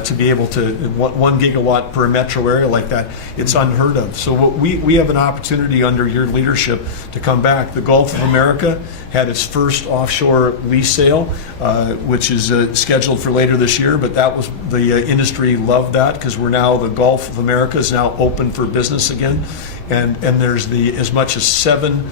to be able to, 1 gigawatt per metro area like that. It's unheard of. So we have an opportunity under your leadership to come back. The Gulf of America had its first offshore lease sale, which is scheduled for later this year, but that was, the industry loved that because we're now, the Gulf of America is now open for business again. And there's as much as 7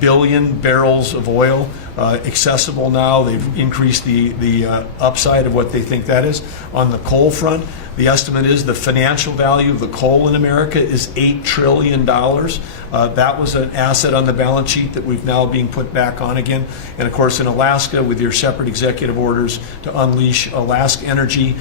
billion barrels of oil accessible now. They've increased the upside of what they think that is. On the coal front, the estimate is the financial value of the coal in America is $8 trillion. That was an asset on the balance sheet that we've now being put back on again. And of course in Alaska, with your separate executive orders to unleash Alaska energy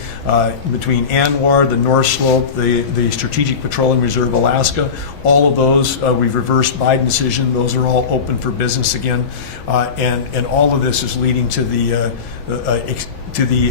between ANWR, the North Slope, the Strategic Petroleum Reserve Alaska, all of those we've reversed Biden decision. Those are all open for business again. And all of this is leading to the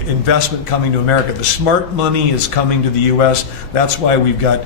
investment coming to America. The smart money is coming to the U.S. That's why we've got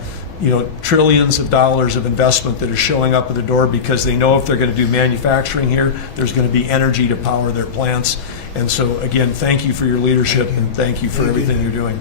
trillions of dollars of investment that are showing up at the door, because they know if they're going to do manufacturing here, there's going to be energy to power their plants. And so again, thank you for your leadership and thank you for everything you're doing.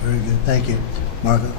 Very good. Thank you. Marco?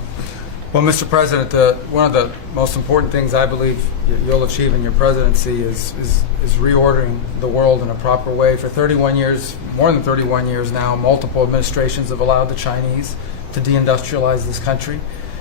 Well, Mr. President, one of the most important things I believe you'll achieve in your presidency is reordering the world in a proper way. For 31 years, more than 31 years now, multiple administrations have allowed the Chinese to deindustrialize this country,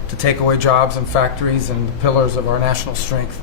to take away jobs and factories and the pillars of our national strength.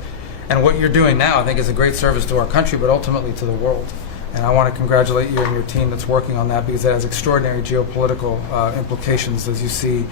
And what you're doing now, I think, is a great service to our country, but ultimately to the world. And I want to congratulate you and your team that's working on that, because it has extraordinary geopolitical implications, as you see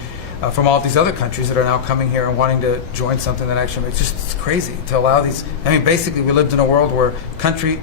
from all these other countries that are now coming here and wanting to join something that actually makes it's crazy to allow these. I mean, basically, we lived in a world where Chinese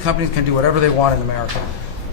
companies can do whatever they want in America,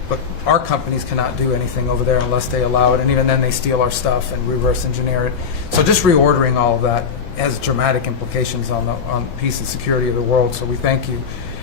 but our companies cannot do anything over there unless they allow it, and even then they steal our stuff and reverse engineer it. So just reordering all of that has dramatic implications on peace and security of the world. So we thank you.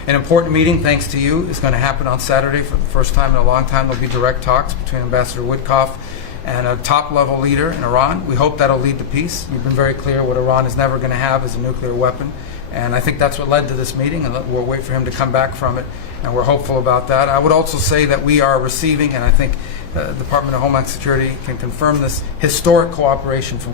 An important meeting, thanks to you, is going to happen on Saturday for the first time in a long time. There'll be direct talks between Ambassador Witkoff and a top-level leader in Iran. We hope that'll lead to peace. You've been very clear what Iran is never going to have is a nuclear weapon. And I think that's what led to this meeting, and we'll wait for him to come back from it, and we're hopeful about that. I would also say that we are receiving, and I think the Department of Homeland Security can confirm this, historic cooperation from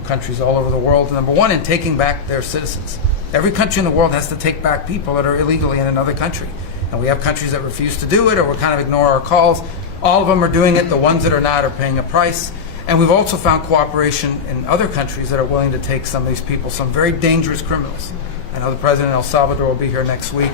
countries all over the world. Number one, in taking back their citizens. Every country in the world has to take back people that are illegally in another country. And we have countries that refuse to do it, or will kind of ignore our calls. All of them are doing it. The ones that are not are paying a price. And we've also found cooperation in other countries that are willing to take some of these people, some very dangerous criminals. I know the President of El Salvador will be here next week,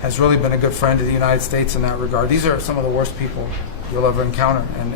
has really been a good friend to the United States in that regard. These are some of the worst people you'll ever encounter, and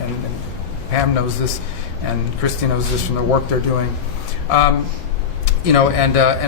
Pam knows this, and Christy knows this from the work they're doing. And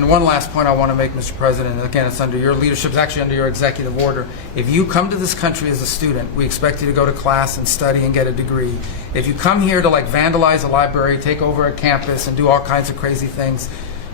one last point I want to make, Mr. President, and again, it's under your leadership, it's actually under your executive order. If you come to this country as a student, we expect you to go to class and study and get a degree. If you come here to vandalize a library, take over a campus, and do all kinds of crazy things,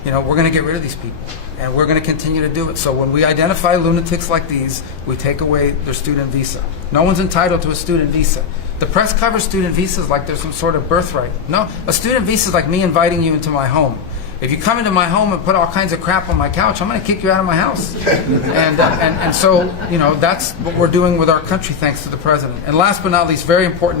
we're going to get rid of these people. And we're going to continue to do it. So when we identify lunatics like these, we take away their student visa. No one's entitled to a student visa. The press covers student visas like there's some sort of birthright. No, a student visa is like me inviting you into my home. If you come into my home and put all kinds of crap on my couch, I'm going to kick you out of my house. And so, that's what we're doing with our country, thanks to the President. And last but not least, very important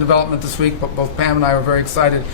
development this week, but both Pam and I were very excited.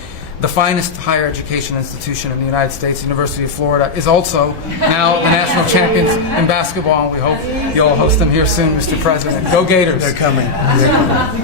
The finest higher education institution in the United States, University of Florida, is also now the national champions in basketball, and we hope you'll host them here soon, Mr. President. Go Gators. They're coming.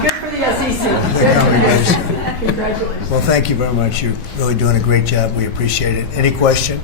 Good for the SEC. They're coming, guys. Congratulations. Well, thank you very much. You're really doing a great job. We appreciate it. Any question?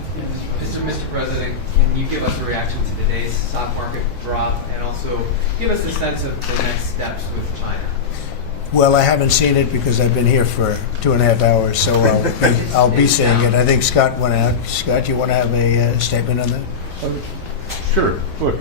Mr. President, can you give us a reaction to today's stock market drop, and also give us a sense of the next steps with China? Well, I haven't seen it because I've been here for 2.5 hours, so I'll be seeing it. I think Scott went out. Scott, you want to have a statement on that? Sure. Look,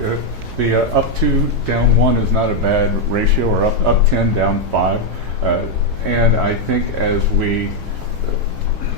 the up 2, down 1 is not a bad ratio, or up 10, down 5. And I think, as we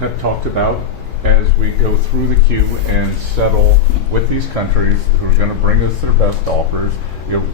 have talked about, as we go through the queue and settle with these countries who are going to bring us their best offers,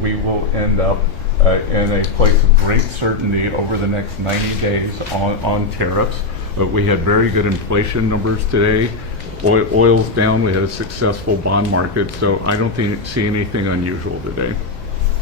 we will end up in a place of great certainty over the next 90 days on tariffs. But we had very good inflation numbers today. Oil's down. We had a successful bond market, so I don't see anything unusual today.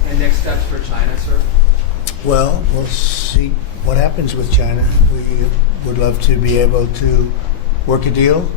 And next steps for China, sir? Well, we'll see what happens with China. We would love to be able to work a deal.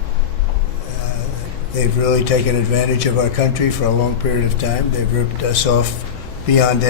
They've really taken advantage of our country for a long period of time. They've ripped us off beyond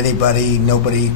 nobody.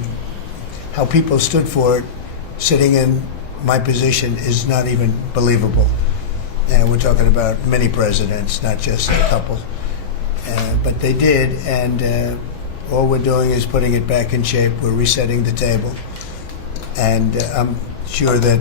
How people stood for it, sitting in my position, is not even believable. And we're talking about many presidents, not just a couple. But they did, and all we're doing is putting it back in shape. We're resetting the table. And I'm sure that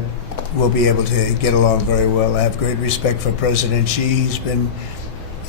we'll be able to get along very well. I have great respect for President Xi. He's been,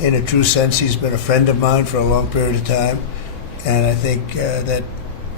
in a true sense, he's been a friend of mine for a long period of time. And I think that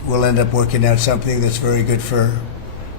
we'll end up working out something that's very good for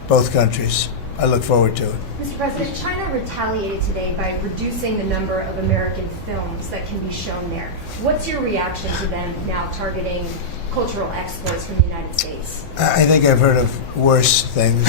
both countries. I look forward to it. Mr. President, China retaliated today by reducing the number of American films that can be shown there. What's your reaction to them now targeting cultural exports from the United States? I think I've heard of worse things.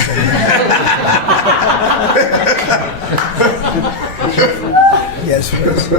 Yes, please.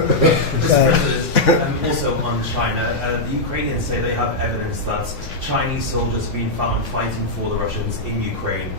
Also on China, the Ukrainians say they have evidence that Chinese soldiers have been found fighting for the Russians in Ukraine.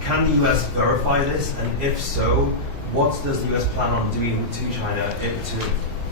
Can the U.S. verify this? And if so, what does the U.S. plan on doing to China to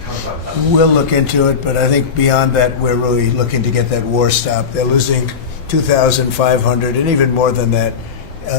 counteract that? We'll look into it, but I think beyond that, we're really looking to get that war stopped. They're losing 2,500 and even more than that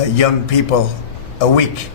young people a week.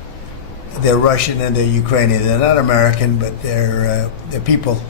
They're Russian and they're Ukrainian. They're not American, but they're people.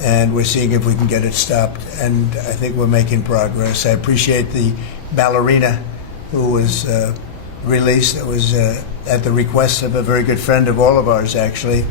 And we're seeing if we can get it stopped. And I think we're making progress. I appreciate the ballerina who was released. That was at the request of a very good friend of all of ours, actually.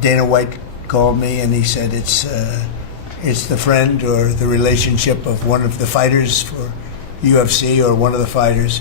Dana White called me and he said it's the friend or the relationship of one of the fighters for UFC or one of the fighters.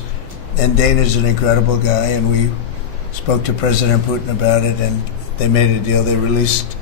And Dana's an incredible guy, and we spoke to President Putin about it, and they made a deal. They released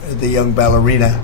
the young ballerina,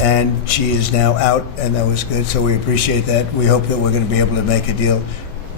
and she is now out, and that was good, so we appreciate that. We hope that we're going to be able to make a deal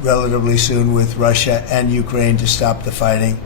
relatively soon with Russia and Ukraine to stop the fighting.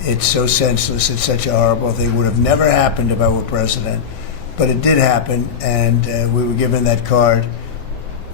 It's so senseless. It's such a horrible thing. It would have never happened if I were president, but it did happen, and we were given that card.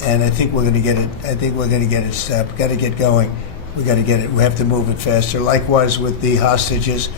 And I think we're going to get it. I think we're going to get it stopped. Got to get going. We got to get it. We have to move it faster. Likewise with the hostages,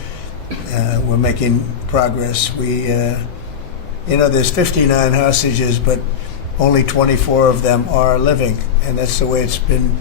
we're making progress. There's 59 hostages, but only 24 of them are living, and that's the way it's been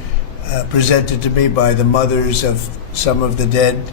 presented to me by the mothers of some of the dead,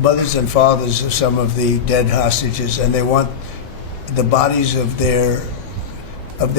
mothers and fathers of some of the dead hostages, and they want the bodies of their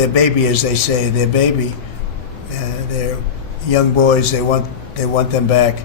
baby, as they say, their baby, their young boys. They want them back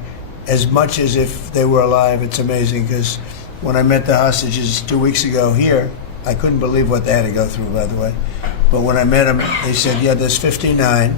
as much as if they were alive. It's amazing, because when I met the hostages 2 weeks ago here, I couldn't believe what they had to go through, by the way. But when I met them, they said, yeah, there's 59,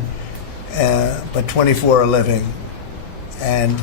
but 24 are living. And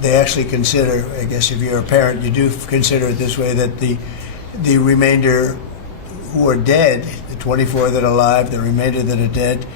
they actually consider, I guess if you're a parent, you do consider it this way, that the remainder who are dead, the 24 that are alive, the remainder that are dead,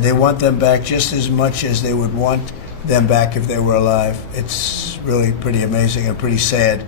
they want them back just as much as they would want them back if they were alive. It's really pretty amazing and pretty sad.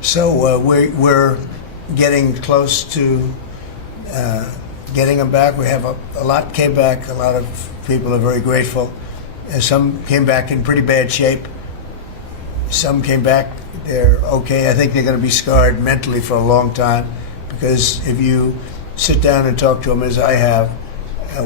So we're getting close to getting them back. We have a lot came back. A lot of people are very grateful. Some came back in pretty bad shape. Some came back, they're okay. I think they're going to be scarred mentally for a long time, because if you sit down and talk to them, as I have,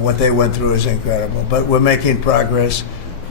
what they went through is incredible. But we're making progress.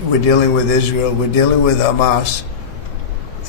We're dealing with Israel. We're dealing with Hamas,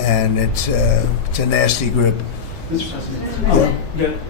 and it's a nasty grip. Mr. President,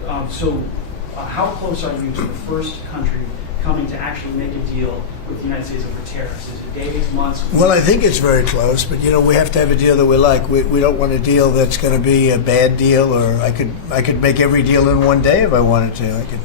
how close are you to the first country coming to actually make a deal with the United States over tariffs? Is it days, months? Well, I think it's very close, but we have to have a deal that we like. We don't want a deal that's going to be a bad deal, or I could make every deal in one day if I wanted to. I could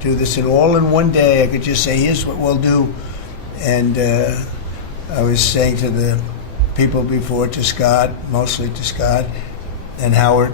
do this all in one day. I could just say, here's what we'll do. And I was saying to the people before, to Scott, mostly to Scott and Howard,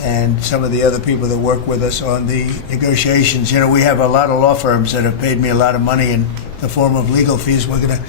and some of the other people that work with us on the negotiations. We have a lot of law firms that have paid me a lot of money in the form of legal fees. We're going to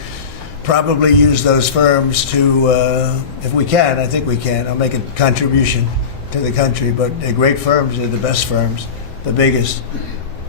probably use those firms to, if we can, I think we can. I'll make a contribution to the country, but they're great firms. They're the best firms, the biggest,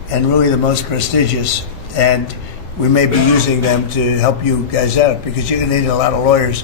and really the most prestigious. And we may be using them to help you guys out because you're going to need a lot of lawyers.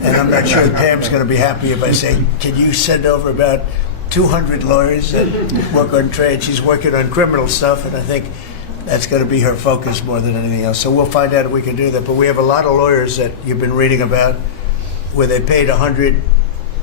And I'm not sure Pam's going to be happy if I say, can you send over about 200 lawyers that work on trade? She's working on criminal stuff, and I think that's going to be her focus more than anything else. So we'll find out if we can do that. But we have a lot of lawyers that you've been reading about where they paid $100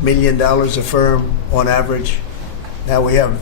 million a firm on average. Now we have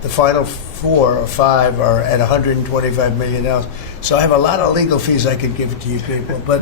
the final 4 or 5 are at $125 million. So I have a lot of legal fees I could give to you people,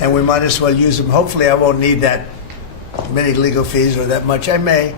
and we might as well use them. Hopefully I won't need that many legal fees or that much. I may.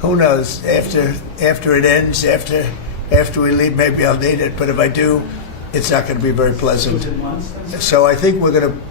Who knows? After it ends, after we leave, maybe I'll need it. But if I do, it's not going to be very pleasant. So I think we're going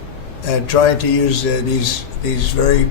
to try to use these very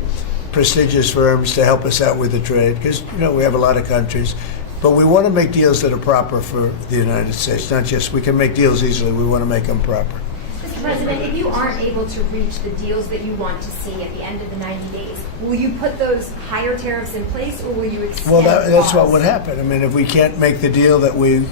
prestigious firms to help us out with the trade because we have a lot of countries. But we want to make deals that are proper for the United States, not just we can make deals easily. We want to make them proper. Mr. President, if you aren't able to reach the deals that you want to see at the end of the 90 days, will you put those higher tariffs in place or will you extend Well, that's pause? what would happen. I mean, if we can't make the deal that we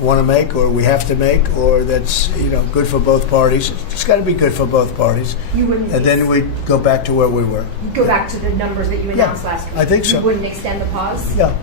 want to make or we have to make or that's good for both parties, it's got to be good for both parties. You wouldn't. And then we go back to where we were. Go back to the numbers that you announced last week. I think so. You wouldn't extend the pause? Yeah.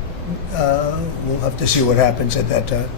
We'll have to see what happens at that time.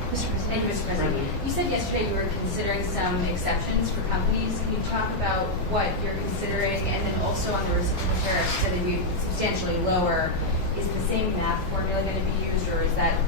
Thank you, Mr. President. You said yesterday you were considering some exceptions for companies. Can you talk about what you're considering? And then also on the reciprocal tariffs that would be substantially lower, is the same math formula going to be used or is that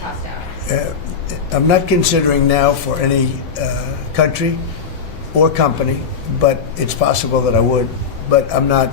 tossed out? I'm not considering now for any country or company, but it's possible that I would. But I'm not.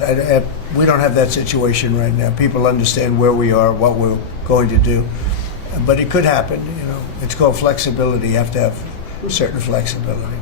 We don't have that situation right now. People understand where we are, what we're going to do. But it could happen. It's called flexibility. You have to have certain flexibility.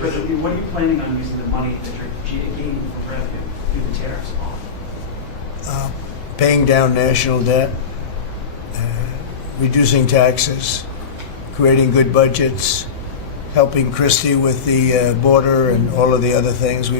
What are you planning on using the money that you're gaining for revenue through the tariffs on? Paying down national debt, reducing taxes, creating good budgets, helping Christie with the border and all of the other things.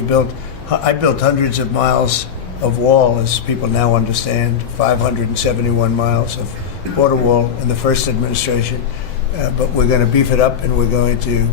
I built hundreds of miles of wall, as people now understand, 571 miles of border wall in the first administration. But we're going to beef it up and we're going to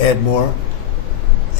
add more.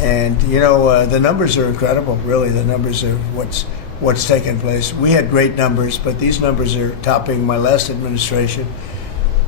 And, the numbers are incredible, really. The numbers are what's taken place. We had great numbers, but these numbers are topping my last administration.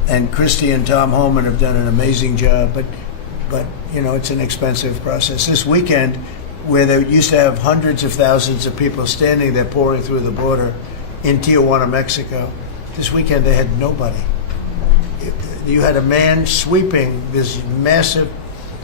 And Christie and Tom Homan have done an amazing job. But it's an expensive process. This weekend, where they used to have hundreds of thousands of people standing there pouring through the border in Tijuana, Mexico, this weekend they had nobody. You had a man sweeping this massive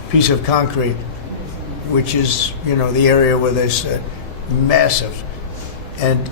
piece of concrete, which is, the area where they said massive. And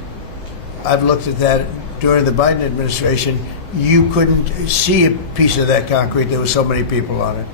I've looked at that during the Biden administration. You couldn't see a piece of that concrete. There were so many people on it.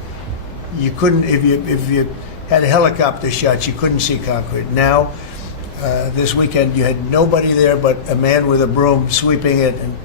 You couldn't, if you had helicopter shots, you couldn't see concrete. Now, this weekend, you had nobody there but a man with a broom sweeping it and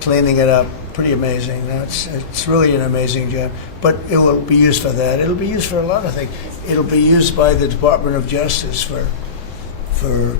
cleaning it up. Pretty amazing. Now, it's really an amazing job. But it will be used for that. It'll be used for a lot of things. It'll be used by the Department of Justice for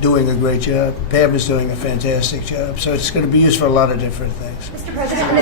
doing a great job. Pam is doing a fantastic job. So it's going to be used for a lot of different things. Mr. President, on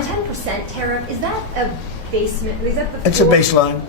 the 10% tariff, is that a basement? Is that the It's a floor? baseline.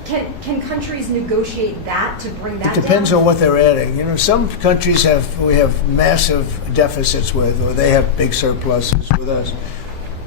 Can countries negotiate that to bring that It depends down? on what they're adding. Some countries we have massive deficits with, or they have big surpluses with us,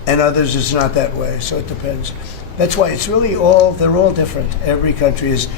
and others it's not that way. So it depends. That's why it's really they're all different. Every country is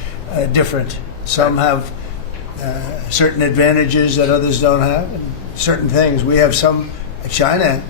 different. Some have certain advantages that others don't have, and certain things. We have some. China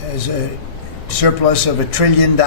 has a surplus of $1 trillion.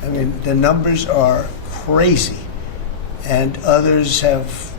I mean, the numbers are crazy, and others have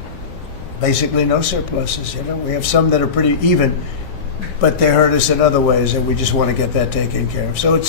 basically no surpluses. We have some that are pretty even, but they hurt us in other ways, and we just want to get that taken care of. So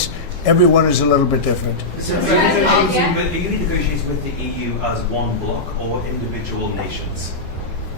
everyone is a little bit different. So, are you negotiating with the EU as one bloc or individual nations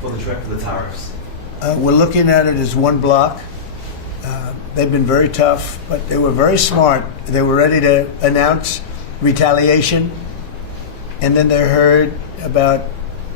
for the tariffs? We're looking at it as one bloc. They've been very tough, but they were very smart. They were ready to announce retaliation, and then they heard about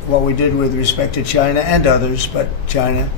what we did with respect to China and others, but China.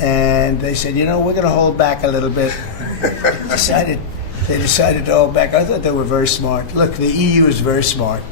And they said, we're going to hold back a little bit. They decided to hold back. I thought they were very smart. Look, the EU is very smart,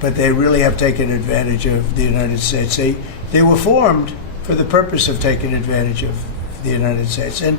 but they really have taken advantage of the United States. They were formed for the purpose of taking advantage of the United States. And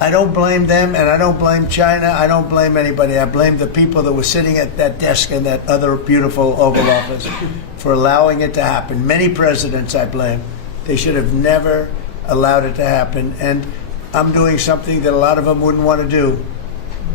I don't blame them, and I don't blame China. I don't blame anybody. I blame the people that were sitting at that desk in that other beautiful Oval Office for allowing it to happen. Many presidents I blame. They should have never allowed it to happen. And I'm doing something that a lot of them wouldn't want to do.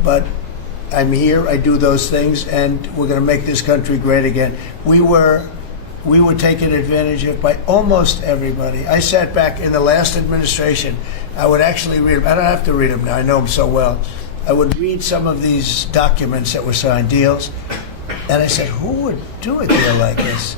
But I'm here, I do those things, and we're going to make this country great again. We were taken advantage of by almost everybody. I sat back in the last administration. I would actually read them. I don't have to read them now. I know them so well. I would read some of these documents that were signed, deals, and I said, who would do a deal like this?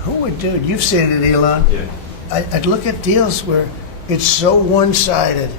Who would do it? You've seen it, Elon. Yeah. I'd look at deals where it's so one-sided.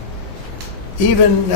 Even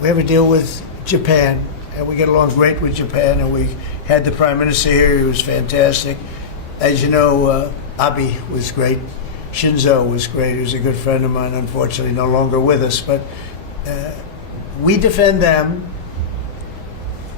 we have a deal with Japan, and we get along great with Japan, and we had the Prime Minister here. He was fantastic. As you know, Abe was great. Shinzo was great. He was a good friend of mine, unfortunately no longer with us. But we defend them,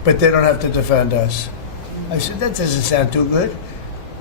but they don't have to defend us. I said, that doesn't sound too good.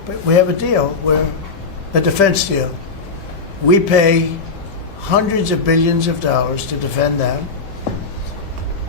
But we have a deal where, a defense deal. We pay hundreds of billions of dollars to defend them.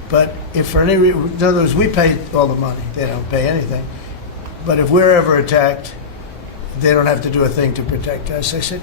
But if for any reason, in other words, we pay all the money. They don't pay anything. But if we're ever attacked, they don't have to do a thing to protect us. I said,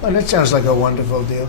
well, that sounds like a wonderful deal.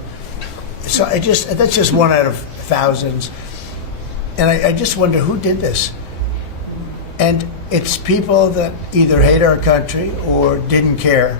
So that's just one out of thousands. And I just wonder who did this. And it's people that either hate our country or didn't care,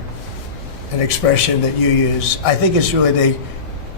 an expression that you use. I think it's really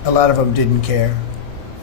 a lot of them didn't care.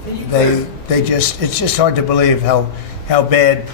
It's just hard to believe how bad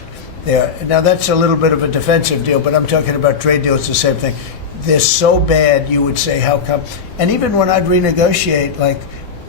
they are. Now that's a little bit of a defensive deal, but I'm talking about trade deals, the same thing. They're so bad, you would say, how come? And even when I'd renegotiate, like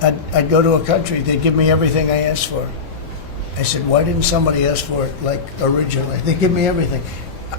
I'd go to a country, they'd give me everything I asked for. I said, why didn't somebody ask for it like originally? They give me everything.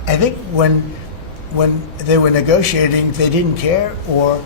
I think when they were negotiating, they didn't care, or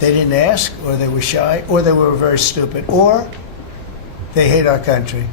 they didn't ask, or they were shy, or they were very stupid, or they hate our country.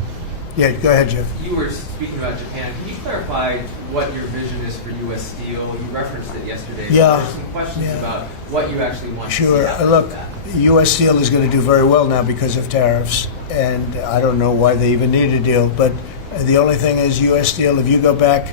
Yeah, go ahead, Jeff. You were speaking about Japan. Can you clarify what your vision is for U.S. Steel? You referenced it yesterday. Yeah. There's some questions about what you actually want to see happen with Look, that. U.S. Steel is going to do very well now because of tariffs, and I don't know why they even need a deal. But the only thing is U.S. Steel, if you go back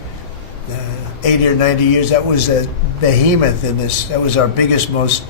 80 or 90 years, that was a behemoth in this. That was our biggest, most...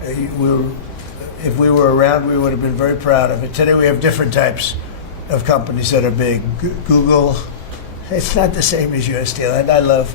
if we were around, we would have been very proud of it. Today we have different types of companies that are big. Google, it's not the same as U.S. Steel. And I love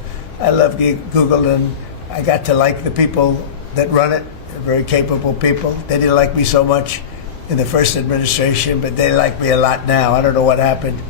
Google, and I got to like the people that run it. They're very capable people. They didn't like me so much in the first administration, but they like me a lot now. I don't know what happened,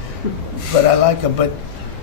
but I like them. But,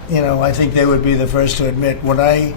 I think they would be the first to admit, when I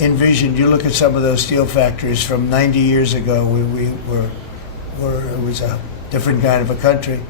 envisioned, you look at some of those steel factories from 90 years ago, it was a different kind of a country,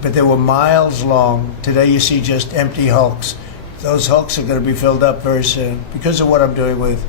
but they were miles long. Today you see just empty hulks. Those hulks are going to be filled up very soon because of what I'm doing with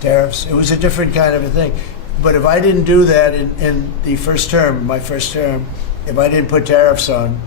tariffs. It was a different kind of a thing. But if I didn't do that in the my first term, if I didn't put tariffs on,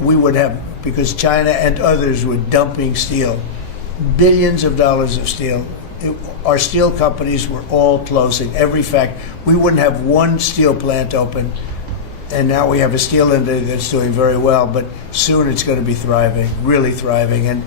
we would have, because China and others were dumping steel, billions of dollars of steel. Our steel companies were all closing, every fact. We wouldn't have one steel plant open, and now we have a steel industry that's doing very well, but soon it's going to be thriving, really thriving, and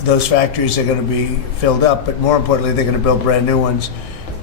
those factories are going to be filled up, but more importantly, they're going to build brand new ones.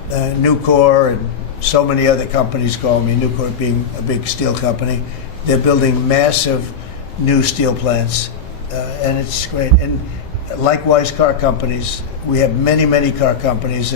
Nucor and so many other companies call me, Nucor being a big steel company. They're building massive new steel plants, and it's great. And likewise, car companies. We have many, many car companies.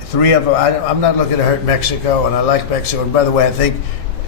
3 of them, I'm not looking to hurt Mexico, and I like Mexico. And by the way, I think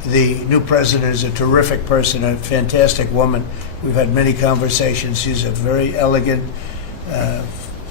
the new president is a terrific person, a fantastic woman. We've had many conversations. She's a very elegant,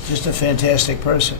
just a fantastic person.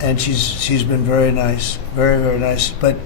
And she's been very nice, very, very nice. But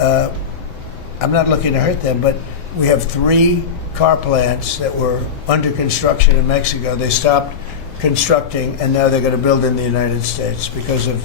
I'm not looking to hurt them, but we have 3 car plants that were under construction in Mexico. They stopped constructing, and now they're going to build in the United States because of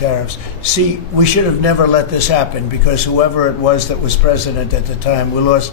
tariffs. See, we should have never let this happen because whoever it was that was president at the time, we lost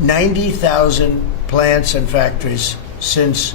90,000 plants and factories since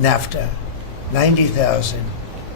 NAFTA. 90,000.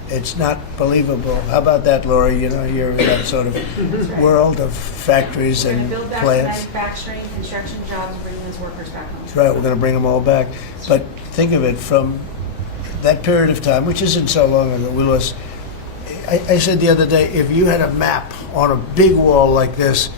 It's not believable. How about that, Laura? You know, you're in that sort of world of factories and Build back plants. manufacturing, construction jobs, bringing those workers back home. That's right, we're going to bring them all back. But think of it, from that period of time, which isn't so long ago, we lost. I said the other day, if you had a map on a big wall like this,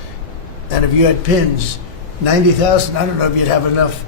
and if you had pins, 90,000, I don't know if you'd have enough.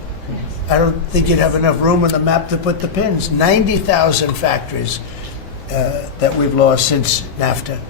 I don't think you'd have enough room on the map to put the pins. 90,000 factories that we've lost since NAFTA.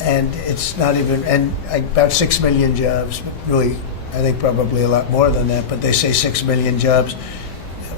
And it's not even, and about 6 million jobs, really, I think probably a lot more than that, but they say 6 million jobs.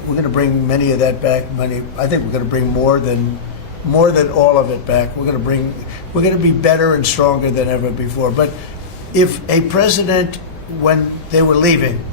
We're going to bring many of that back. I think we're going to bring more than all of it back. We're going to be better and stronger than ever before. But if a president, when they were leaving,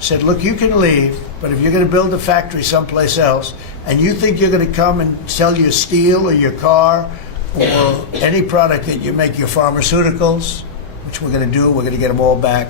said, look, you can leave, but if you're going to build a factory someplace else, and you think you're going to come and sell your steel or your car or any product that you make, your pharmaceuticals, which we're going to do, we're going to get them all back.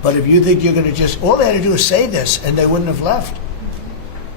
But if you think you're going to just, all they had to do is say this, and they wouldn't have left.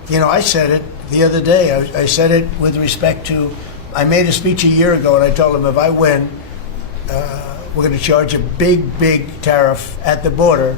You know, I said it the other day. I said it with respect to, I made a speech a year ago, and I told them if I win, we're going to charge a big, big tariff at the border.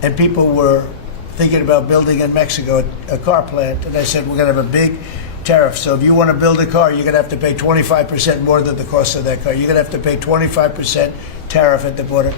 And people were thinking about building in Mexico a car plant. And I said, we're going to have a big tariff. So if you want to build a car, you're going to have to pay 25% more than the cost of that car. You're going to have to pay 25% tariff at the border.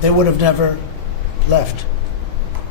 They would have never left.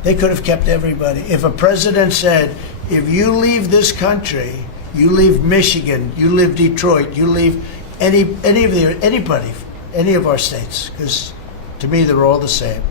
They could have kept everybody. If a president said, if you leave this country, you leave Michigan, you leave Detroit, you leave anybody, any of our states, because to me they're all the same.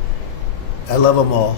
I love them all.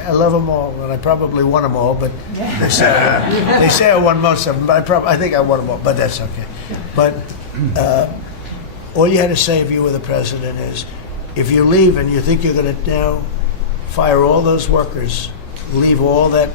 I love them all, and I probably won them all, but they say I won most of them, but I think I won them all, but that's okay. But all you had to say if you were the president is, if you leave and you think you're going to now fire all those workers, leave all that,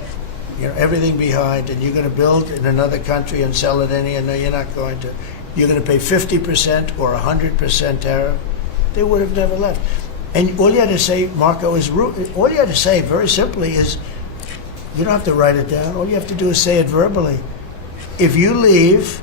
you know, everything behind, and you're going to build in another country and sell it any, and no, you're not going to. You're going to pay 50% or 100% tariff. They would have never left. And all you had to say, Marco, is all you had to say very simply is, you don't have to write it down. All you have to do is say it verbally. If you leave,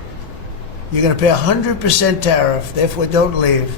you're going to pay 100% tariff. Therefore, don't leave.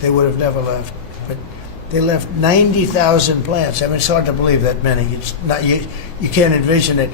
They would have never left. But they left 90,000 plants. I mean, it's hard to believe that many. It's not, you can't envision it.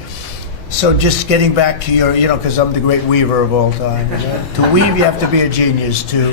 So just getting back to your, you know, because I'm the great weaver of all time. You know? To weave, you have to be a genius. To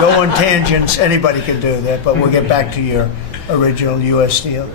go on tangents, anybody can do that. But we'll get back to your original U.S. Steel.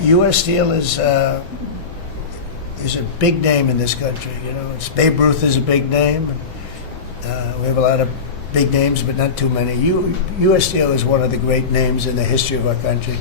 U.S. Steel is a big name in this country. You know, it's Babe Ruth is a big name. We have a lot of big names, but not too many. U.S. Steel is one of the great names in the history of our country.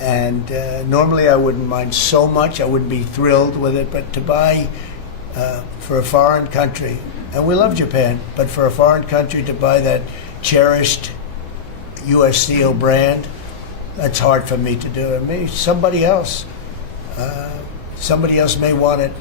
And normally I wouldn't mind so much. I wouldn't be thrilled with it. But to buy for a foreign country, and we love Japan, but for a foreign country to buy that cherished U.S. Steel brand, that's hard for me to do. I mean, somebody else may want it.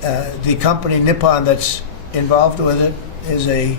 The company Nippon that's involved with it is a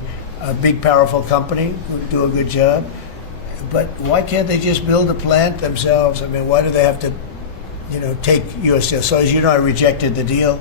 big, powerful company who do a good job. But why can't they just build a plant themselves? I mean, why do they have to, you know, take U.S. Steel? So as you know, I rejected the deal.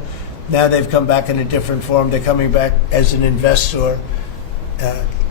Now they've come back in a different form. They're coming back as an investor.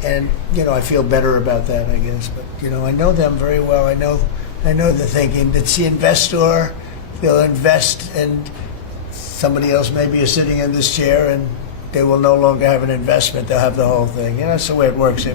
And, you know, I feel better about that, I guess. But, you know, I know them very well. I know the thinking. That's the investor. They'll invest, and somebody else maybe is sitting in this chair, and they will no longer have an investment. They'll have the whole thing. You know, that's the way it works.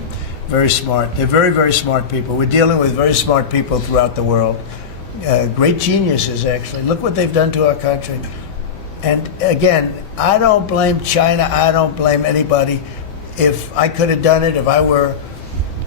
Very smart. They're very, very smart people. We're dealing with very smart people throughout the world. Great geniuses, actually. Look what they've done to our country. And again, I don't blame China. I don't blame anybody. If I could have done it, if I were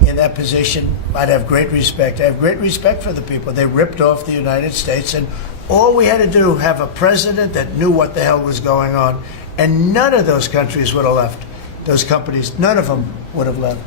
in that position, I'd have great respect. I have great respect for the people. They ripped off the United States, and all we had to do, have a president that knew what the hell was going on. And none of those countries would have left. Those companies, none of them would have left.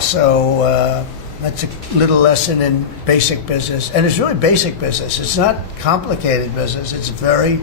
So that's a little lesson in basic business. And it's really basic business. It's not complicated business. It's very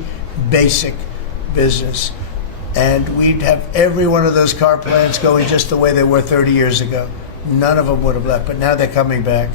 basic business. and we'd have every one of those car plants going just the way they were 30 years ago. None of them would have left, but now they're coming back.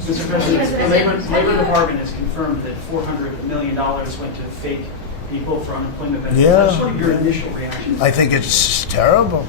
Mr. President, the Labor Department has confirmed that $400 million went to fake people for unemployment benefits. Yeah. I just want your initial reaction. I think it's terrible.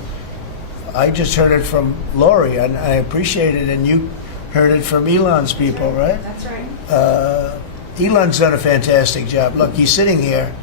I just heard it from Lori, and I appreciate it, and you heard it from Elon's people, right? That's right. Elon's done a fantastic job. Look, he's sitting here,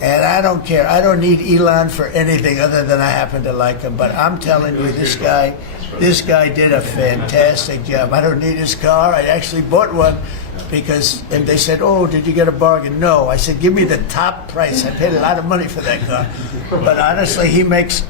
and I don't care. I don't need Elon for anything other than I happen to like him. But I'm telling you, this guy did a fantastic job. I don't need his car. I actually bought one because, and they said, "Oh, did you get a bargain?" No, I said, "Give me the top price." I paid a lot of money for that car. But honestly, he makes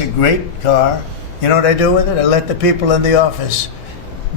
a great car. You know what I do with it? I let the people in the office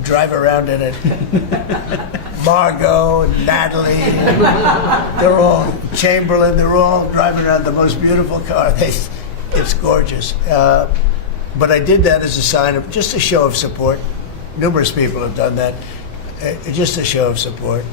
drive around in it. Margot and Natalie, they're all, Chamberlain, they're all driving around the most beautiful car. It's gorgeous. But I did that as a sign of, just a show of support. Numerous people have done that. Just a show of support.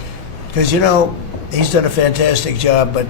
Because, you know, he's done a fantastic job, but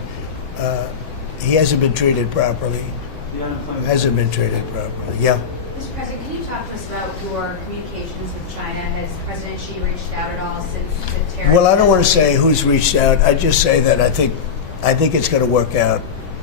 he hasn't been treated properly. Hasn't been treated properly. Yeah. Mr. President, can you talk to us about your communications with China? Has President Xi reached out at all since the tariff? Well, I don't want to say who's reached out. I just say that I think it's going to work out,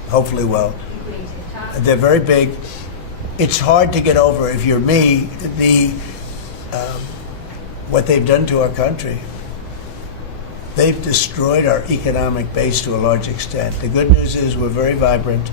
hopefully well. Including TikTok? They're very big. It's hard to get over, if you're me, what they've done to our country. They've destroyed our economic base to a large extent. The good news is we're very vibrant,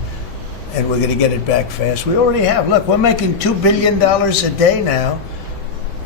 and we're going to get it back fast. We already have. Look, we're making $2 billion a day now,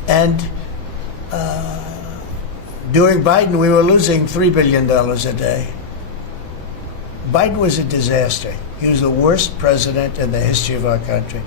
and during Biden, we were losing $3 billion a day. Biden was a disaster. He was the worst president in the history of our country.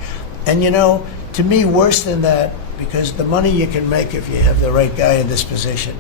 And you know, to me, worse than that, because the money you can make if you have the right guy in this position,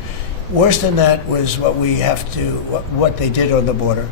worse than that was what they did on the border.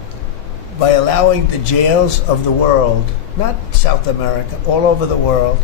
By allowing the jails of the world, not South America, all over the world,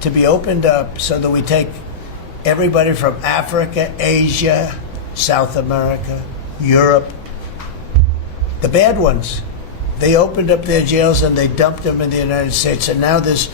to be opened up so that we take everybody from Africa, Asia, South America, Europe, the bad ones. They opened up their jails and they dumped them in the United States. And now this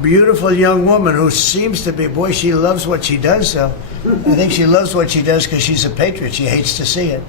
beautiful young woman who seems to be, boy, she loves what she does, though. I think she loves what she does because she's a patriot. She hates to see it.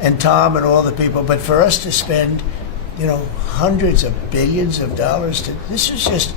And Tom and all the people. But for us to spend, you know, hundreds of billions of dollars this is just,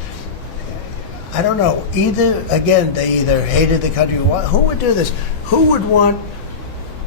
I don't know. They either hated the country. Who would do this? Who would want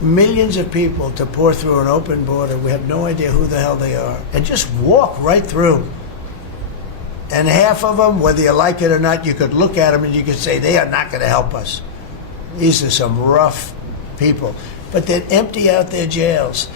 millions of people to pour through an open border? We have no idea who the hell they are. And just walk right through. And half of them, whether you like it or not, you could look at them and you could say, they are not going to help us. These are some rough people. But they'd empty out their jails,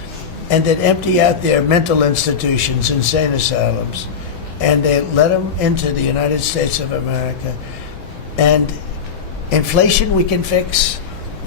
and they'd empty out their mental institutions, insane asylums, and they let them into the United States of America. And inflation we can fix,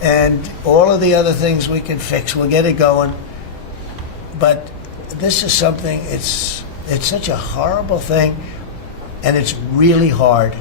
and all of the other things we can fix. We'll get it going. But this is something, it's such a horrible thing, and it's really hard.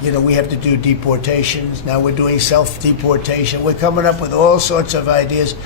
You know, we have to do deportations. Now we're doing self-deportation. We're coming up with all sorts of ideas.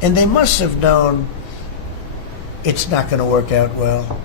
And they must have known it's not going to work out well.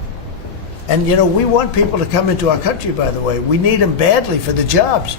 And, you know, we want people to come into our country, by the way. We need them badly for the jobs.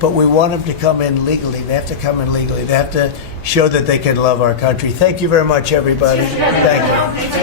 But we want them to come in legally. They have to come in legally. They have to show that they can love our country. Thank you very much, everybody. Thank you.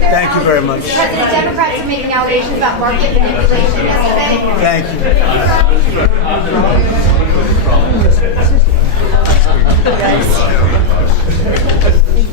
Thank you very much. President, Democrats are making allegations about market manipulation yesterday. Thank you,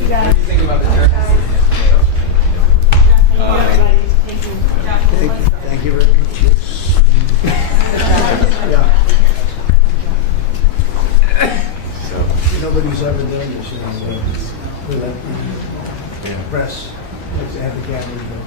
guys. Thank you very much. Yeah. Nobody's ever done this with a press. Let's have the cameras go.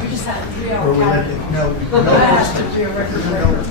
We just had a 3-hour Or we let it, no. Last 2 record breakers.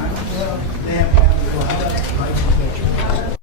They have cameras.